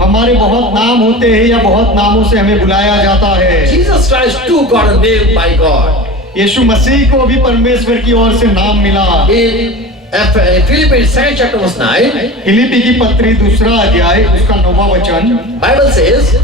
हमारे बहुत नाम होते हैं या बहुत नामों से हमें बुलाया जाता है। Jesus Christ too got a name by God. यीशु मसीह को भी परमेश्वर की ओर से नाम मिला। In Philippians 2nd chapter verse 9, फिलिप्पी की पत्री 2 अध्याय उसका 9वां वचन, Bible says,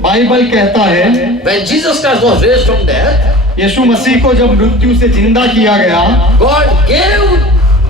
बाइबल कहता है, when Jesus Christ was raised from death, यीशु मसीह को जब मृत्यु से जिंदा किया गया, God gave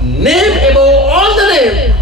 name above all the name,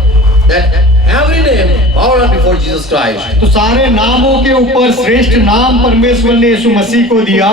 that every name bow down before Jesus Christ. तो सारे नामों के ऊपर श्रेष्ठ नाम परमेश्वर ने यीशु मसीह को दिया,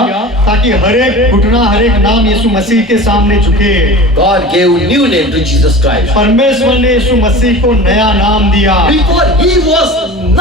ताकि हर एक घुटना, हर एक नाम यीशु मसीह के सामने झुके। God gave new name to Jesus Christ. परमेश्वर ने यीशु मसीह को नया नाम दिया। Before he was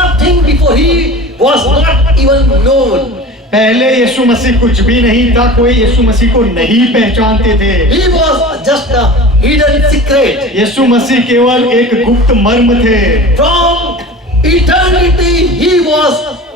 nothing, before he was not even known. पहले यीशु मसीह कुछ भी नहीं था, कोई यीशु मसीह को नहीं पहचानते थे। He was just a hidden secret. यीशु मसीह केवल एक गुप्त मर्म थे। From eternity he was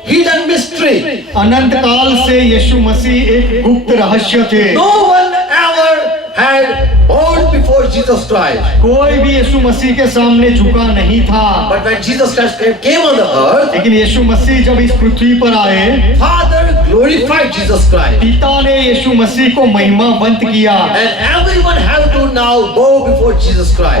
hidden mystery. अनंत काल से यीशु मसीह एक गुप्त रहस्य थे। No one ever had bowed before Jesus Christ. कोई भी यीशु मसीह के सामने झुका नहीं था। But when Jesus Christ came on the earth, लेकिन यीशु मसीह जब इस पृथ्वी पर आए, Father glorified Jesus Christ. पिता ने यीशु मसीह को महिमावंत किया। And everyone have to now bow before Jesus Christ.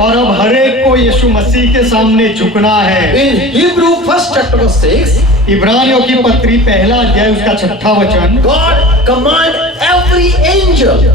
और अब हर एक को यीशु मसीह के सामने झुकना है। In Hebrew 1st chapter verse 6, इब्रानियों की पत्री 1 अध्याय उसका 6वां वचन, God command every angel.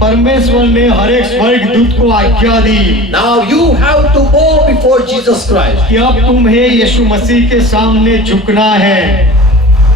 परमेश्वर ने हर एक स्वर्गदूत को आज्ञा दी, Now you have to bow before Jesus Christ. कि अब तुम्हें यीशु मसीह के सामने झुकना है।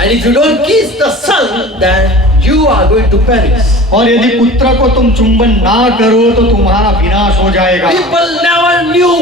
And if you don't kiss the Son, then you are going to perish. और यदि पुत्र को तुम चुंबन ना करो तो तुम्हारा विनाश हो जाएगा। People never knew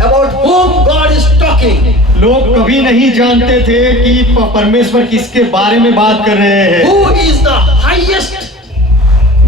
about whom God is talking. लोग कभी नहीं जानते थे कि परमेश्वर किसके बारे में बात कर रहे हैं। Who is the highest?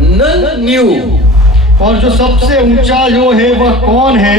None knew. और जो सबसे ऊंचा जो है वह कौन है,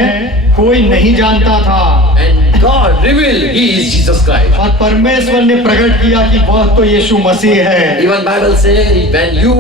कोई नहीं जानता था। And God revealed He is Jesus Christ. और परमेश्वर ने प्रकट किया कि वह तो यीशु मसीह है। Even Bible says when you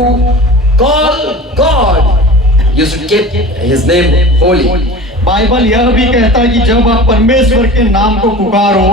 call God, you should keep His name holy. Bible यह भी कहता है कि जब आप परमेश्वर के नाम को पुकारो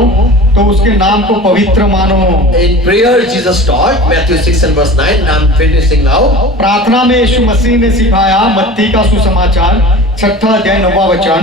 तो उसके नाम को पवित्र मानो। In prayer, Jesus taught Matthew 6 and verse 9. I'm finishing now. प्रार्थना में यीशु मसीह ने सिखाया, मत्ती का सुसमाचार 6 अध्याय 9वां वचन।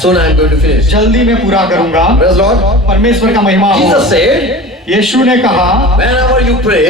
Soon I'm going to finish. जल्दी मैं पूरा करूंगा। Praise Lord. परमेश्वर का महिमा हो। Jesus said, यीशु ने कहा, whenever you pray,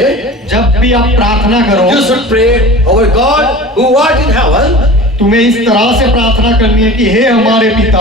जब भी आप प्रार्थना करो, you should pray, our God who art in heaven. तुम्हें इस तरह से प्रार्थना करनी है कि हे हमारे पिता,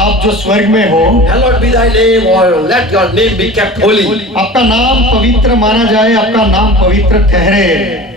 आप जो स्वर्ग में हो, Hallowed be thy name, or let your name be kept holy. आपका नाम पवित्र माना जाए, आपका नाम पवित्र ठहरे।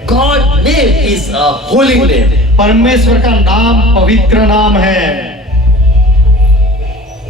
God's name is a holy name. परमेश्वर का नाम पवित्र नाम है।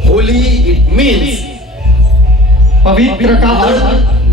Holy, it means पवित्र का अर्थ,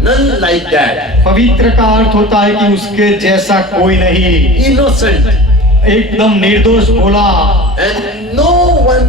none like that. पवित्र का अर्थ होता है कि उसके जैसा कोई नहीं, Innocent. एकदम निर्दोष भोला, And no one,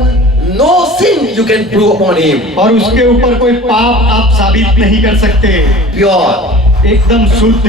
no sin you can prove upon him. और उसके ऊपर कोई पाप आप साबित नहीं कर सकते। Pure. एकदम शुद्ध।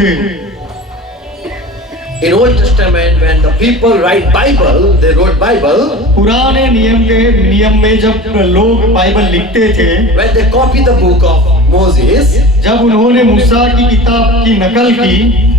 In Old Testament, when the people write Bible, they wrote Bible. पुराने नियम में जब लोग बाइबल लिखते थे, When they copy the book of Moses, जब उन्होंने मूसा की किताब की नकल की,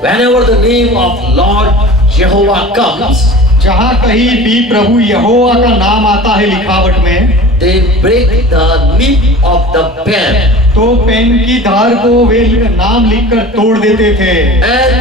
whenever the name of Lord Jehovah comes, जहाँ कहीं भी प्रभु यहोवा का नाम आता है लिखावट में, they break the nib of the pen. तो पेन की धार को वे नाम लिखकर तोड़ देते थे। And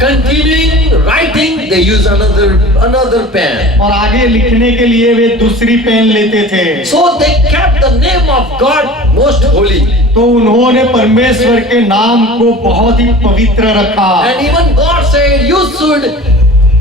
continuing writing, they use another pen. और आगे लिखने के लिए वे दूसरी पेन लेते थे। So they kept the name of God most holy. तो उन्होंने परमेश्वर के नाम को बहुत ही पवित्र रखा। And even God said, you should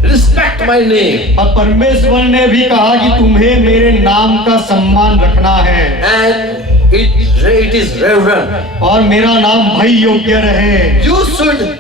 respect my name. और परमेश्वर ने भी कहा कि तुम्हें मेरे नाम का सम्मान रखना है। And it is reverend. और मेरा नाम भय योग्य रहे। You should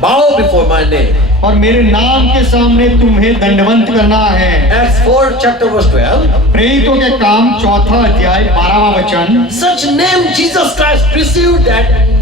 bow before my name. और मेरे नाम के सामने तुम्हें दंडवंत करना है। Acts 4 chapter verse 12. प्रेरितों के काम 4 अध्याय 12वां वचन। Such name Jesus Christ received that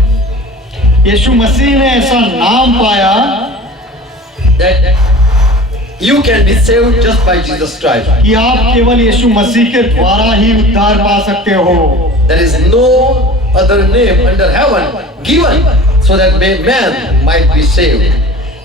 यीशु मसीह ने ऐसा नाम पाया you can be saved just by Jesus Christ. कि आप केवल यीशु मसीह के द्वारा ही उद्धार पा सकते हो। There is no other name under heaven given so that man might be saved.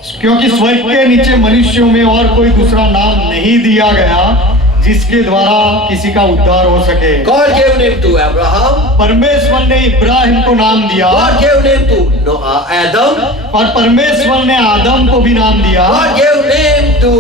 क्योंकि स्वर्ग के नीचे मनुष्यों में और कोई दूसरा नाम नहीं दिया गया जिसके द्वारा किसी का उद्धार हो सके। God gave name to Abraham. परमेश्वर ने इब्राहिम को नाम दिया God gave name to Adam. और परमेश्वर ने आदम को भी नाम दिया। God gave name to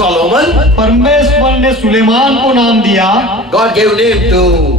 Solomon. परमेश्वर ने सुलेमान को नाम दिया। God gave name to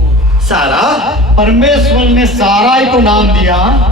Sarah. परमेश्वर ने साराई को नाम दिया।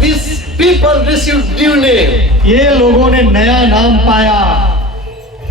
These people received new name. ये लोगों ने नया नाम पाया,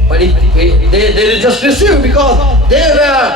But they just received because they were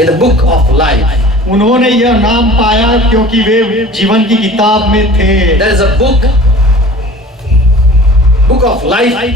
in the book of life. उन्होंने यह नाम पाया क्योंकि वे जीवन की किताब में थे। There is a book of life.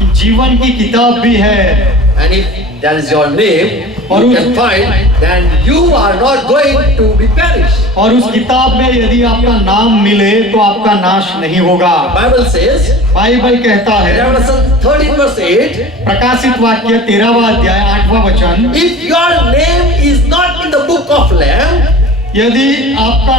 कि जीवन की किताब भी है, And if that is your name, और you उस- can find, then you are not going to be perished. और उस किताब में यदि आपका नाम मिले तो आपका नाश नहीं होगा। Bible says, बाइबल कहता है, Revelation 13 verse 8, प्रकाशित वाक्य 13वां अध्याय 8वां वचन, if your name is not in the book of Lamb, यदि आपका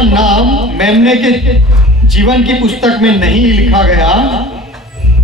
नाम मेमने के जीवन की पुस्तक में नहीं लिखा गया,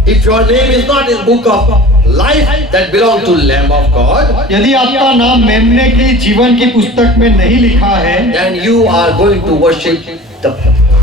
if your name is not in the book of life that belong to Lamb of God, यदि आपका नाम मेमने की जीवन की पुस्तक में नहीं लिखा है, then you are going to worship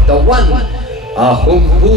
the one who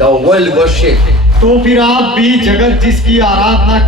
the world worship. तो फिर आप भी जगत जिसकी आराधना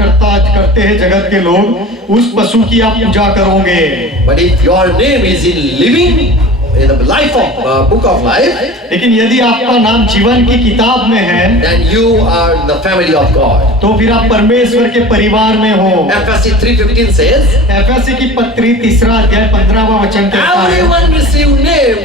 करते हैं जगत के लोग, उस पशु की आप पूजा करोगे। But if your name is in living in the life of book of life, लेकिन यदि आपका नाम जीवन की किताब में है, then you are the family of God. तो फिर आप परमेश्वर के परिवार में हो। FSC 3:15 says, एफएससी की पत्री 3 अध्याय 15वां वचन कहता है, everyone receive name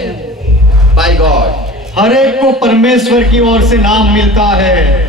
by God. हर एक को परमेश्वर की ओर से नाम मिलता है।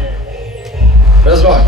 Praise God.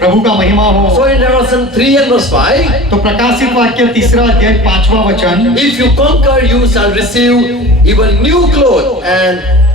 प्रभु का महिमा हो। So in Revelation 3 and verse 5, तो प्रकाशित वाक्य 3 अध्याय 5वां वचन, if you conquer, you shall receive even new clothes, and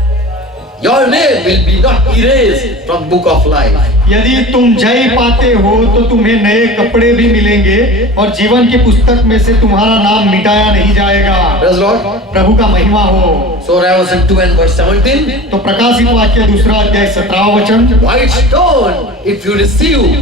your name will be not erased from book of life. यदि तुम जय पाते हो तो तुम्हें नए कपड़े भी मिलेंगे और जीवन की पुस्तक में से तुम्हारा नाम मिटाया नहीं जाएगा। Praise Lord. प्रभु का महिमा हो। So Revelation 2 and verse 17, तो प्रकाशित वाक्य 2 अध्याय 17वां वचन, white stone, if you receive,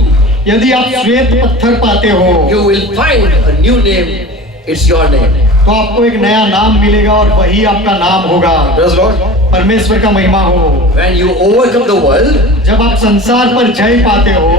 यदि आप श्वेत पत्थर पाते हो you will find a new name. It's your name. तो आपको एक नया नाम मिलेगा और वही आपका नाम होगा। Praise Lord. परमेश्वर का महिमा हो। When you overcome the world, जब आप संसार पर जय पाते हो,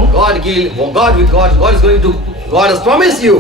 God has promised you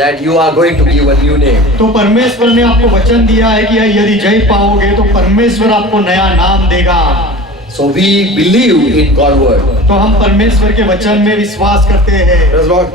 that you are going to give a new name. तो परमेश्वर ने आपको वचन दिया है कि यदि जय पाओगे तो परमेश्वर आपको नया नाम देगा। So we believe in God's word. तो हम परमेश्वर के वचन में विश्वास करते हैं। Praise Lord.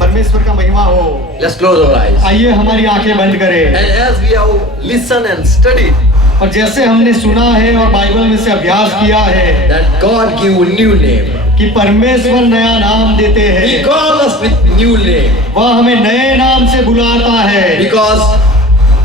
परमेश्वर का महिमा हो। Let's close our eyes. आइए हमारी आंखें बंद करें। And as we have listened and studied, और जैसे हमने सुना है और बाइबल में से अभ्यास किया है that God give a new name. कि परमेश्वर नया नाम देते He हैं, calls us with new name. वह हमें नए नाम से बुलाता है। Because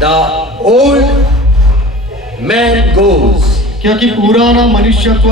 the old man goes. क्योंकि पुराना मनुष्यत्व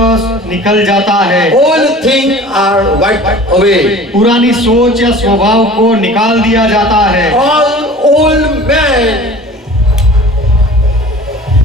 निकल जाता है, All things are wiped away. पुरानी सोच या स्वभाव को निकाल दिया जाता है। All old man,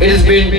it has been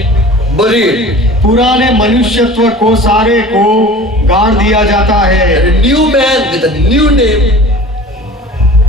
buried. पुराने मनुष्यत्व को सारे को गाड़ दिया जाता है And a new man with a new name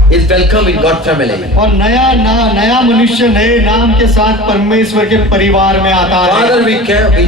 is welcome in God's family. और नया मनुष्य नए नाम के साथ परमेश्वर के परिवार में आता है। Father, we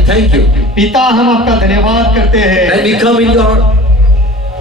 thank you. पिता, हम आपका धन्यवाद करते हैं When we come in your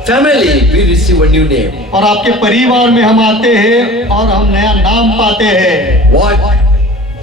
family, we receive a new name. और आपके परिवार में हम आते हैं और हम नया नाम पाते हैं। What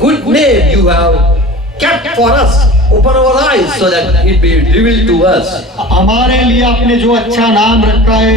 good name you have kept for us. Open our eyes so that it be revealed to us. हमारे लिए आपने जो अच्छा नाम रखा है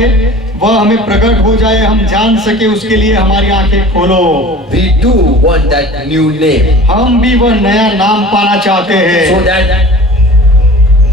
वह हमें प्रकट हो जाए, हम जान सके, उसके लिए हमारी आंखें खोलो। We do want that new name हम भी वह नया नाम पाना चाहते so हैं that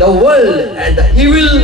the world and the evil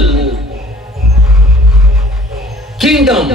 kingdom,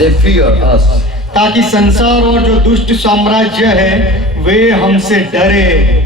they fear us. ताकि संसार और जो दुष्ट साम्राज्य है वे हमसे डरे।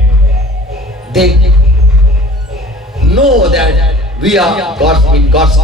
They know that we are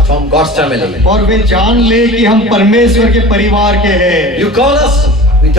from God's family. और वे जान ले कि हम परमेश्वर के परिवार के हैं। You call us with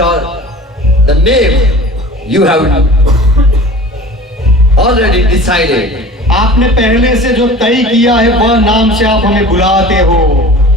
the name you have already decided. आपने पहले से जो तय किया है वह नाम से आप हमें बुलाते हो।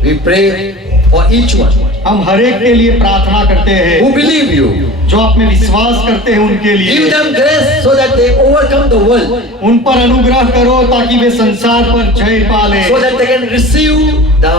We pray for each one हम हर एक के लिए प्रार्थना करते हैं who believe you. जो आप में विश्वास करते हैं उनके Give लिए। them grace so that they overcome the world, उन पर अनुग्रह करो ताकि वे संसार पर जय पा लें, so that they can receive the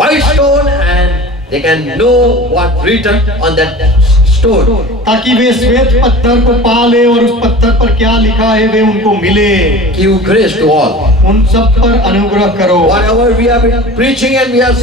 white stone and they can know what written on that stone. ताकि वे श्वेत पत्थर को पा ले और उस पत्थर पर क्या लिखा है वे उनको मिले। Give grace to all. उन सब पर अनुग्रह करो। Whatever we have been preaching and we have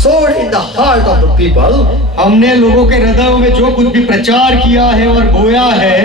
sowed in the heart of the people, हमने लोगों के हृदयों में जो कुछ भी प्रचार किया है और बोया है,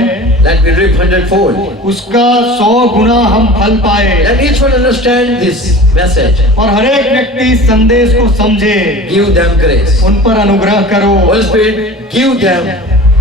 let we reap 100-fold. उसका 100 गुना हम फल पाए। Let each one understand this message. और हर एक व्यक्ति इस संदेश को समझे। Give them grace. उन पर अनुग्रह करो। Holy Spirit, give them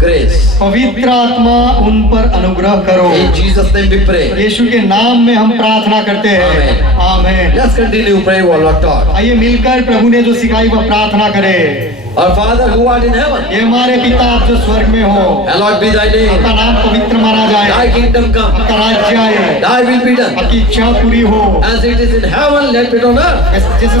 grace. पवित्र आत्मा उन पर अनुग्रह करो। In Jesus' name we pray. यीशु के नाम में हम प्रार्थना करते हैं। आमीन। Let's continue praying what Lord taught. आइए मिलकर प्रभु ने जो सिखाई वह प्रार्थना करें। Our Father who art in heaven, ये हमारे पिता आप जो स्वर्ग में हो, hallowed be thy name. आपका नाम पवित्र माना जाए, Thy kingdom come. आपका राज्य आए, Thy will be done. आपकी इच्छा पूरी हो, As it is in heaven, let it on earth. जैसे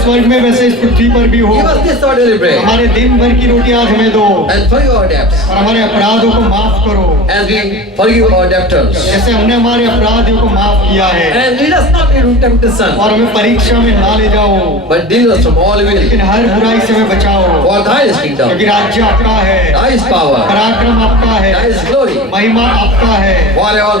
स्वर्ग में वैसे इस पृथ्वी पर भी हो। Give us this our daily bread. हमारे दिन भर की रोटी आज हमें दो And forgive our debts. और हमारे अपराधों को माफ करो As we forgive our debtors. जैसे हमने हमारे अपराधियों को माफ किया है। And lead us not into temptation, और हमें परीक्षा में ना ले जाओ, but deliver us from all evil. लेकिन हर बुराई से हमें बचाओ, For thy is kingdom, क्योंकि राज्य आपका है, thy is power, पराक्रम आपका thy है, is glory. महिमा आपका है। Forever,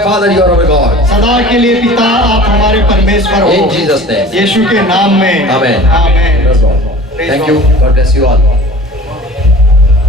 Father, you are our God. सदा के लिए पिता आप हमारे परमेश्वर In हो, Jesus' name. यीशु के नाम में Amen. आमीन। Praise God. Thank you. God bless you all.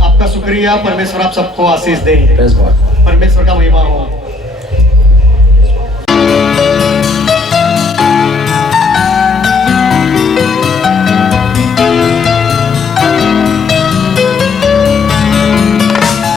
आपका शुक्रिया। परमेश्वर आप सबको आशीष दे। Praise God. परमेश्वर का महिमा हो।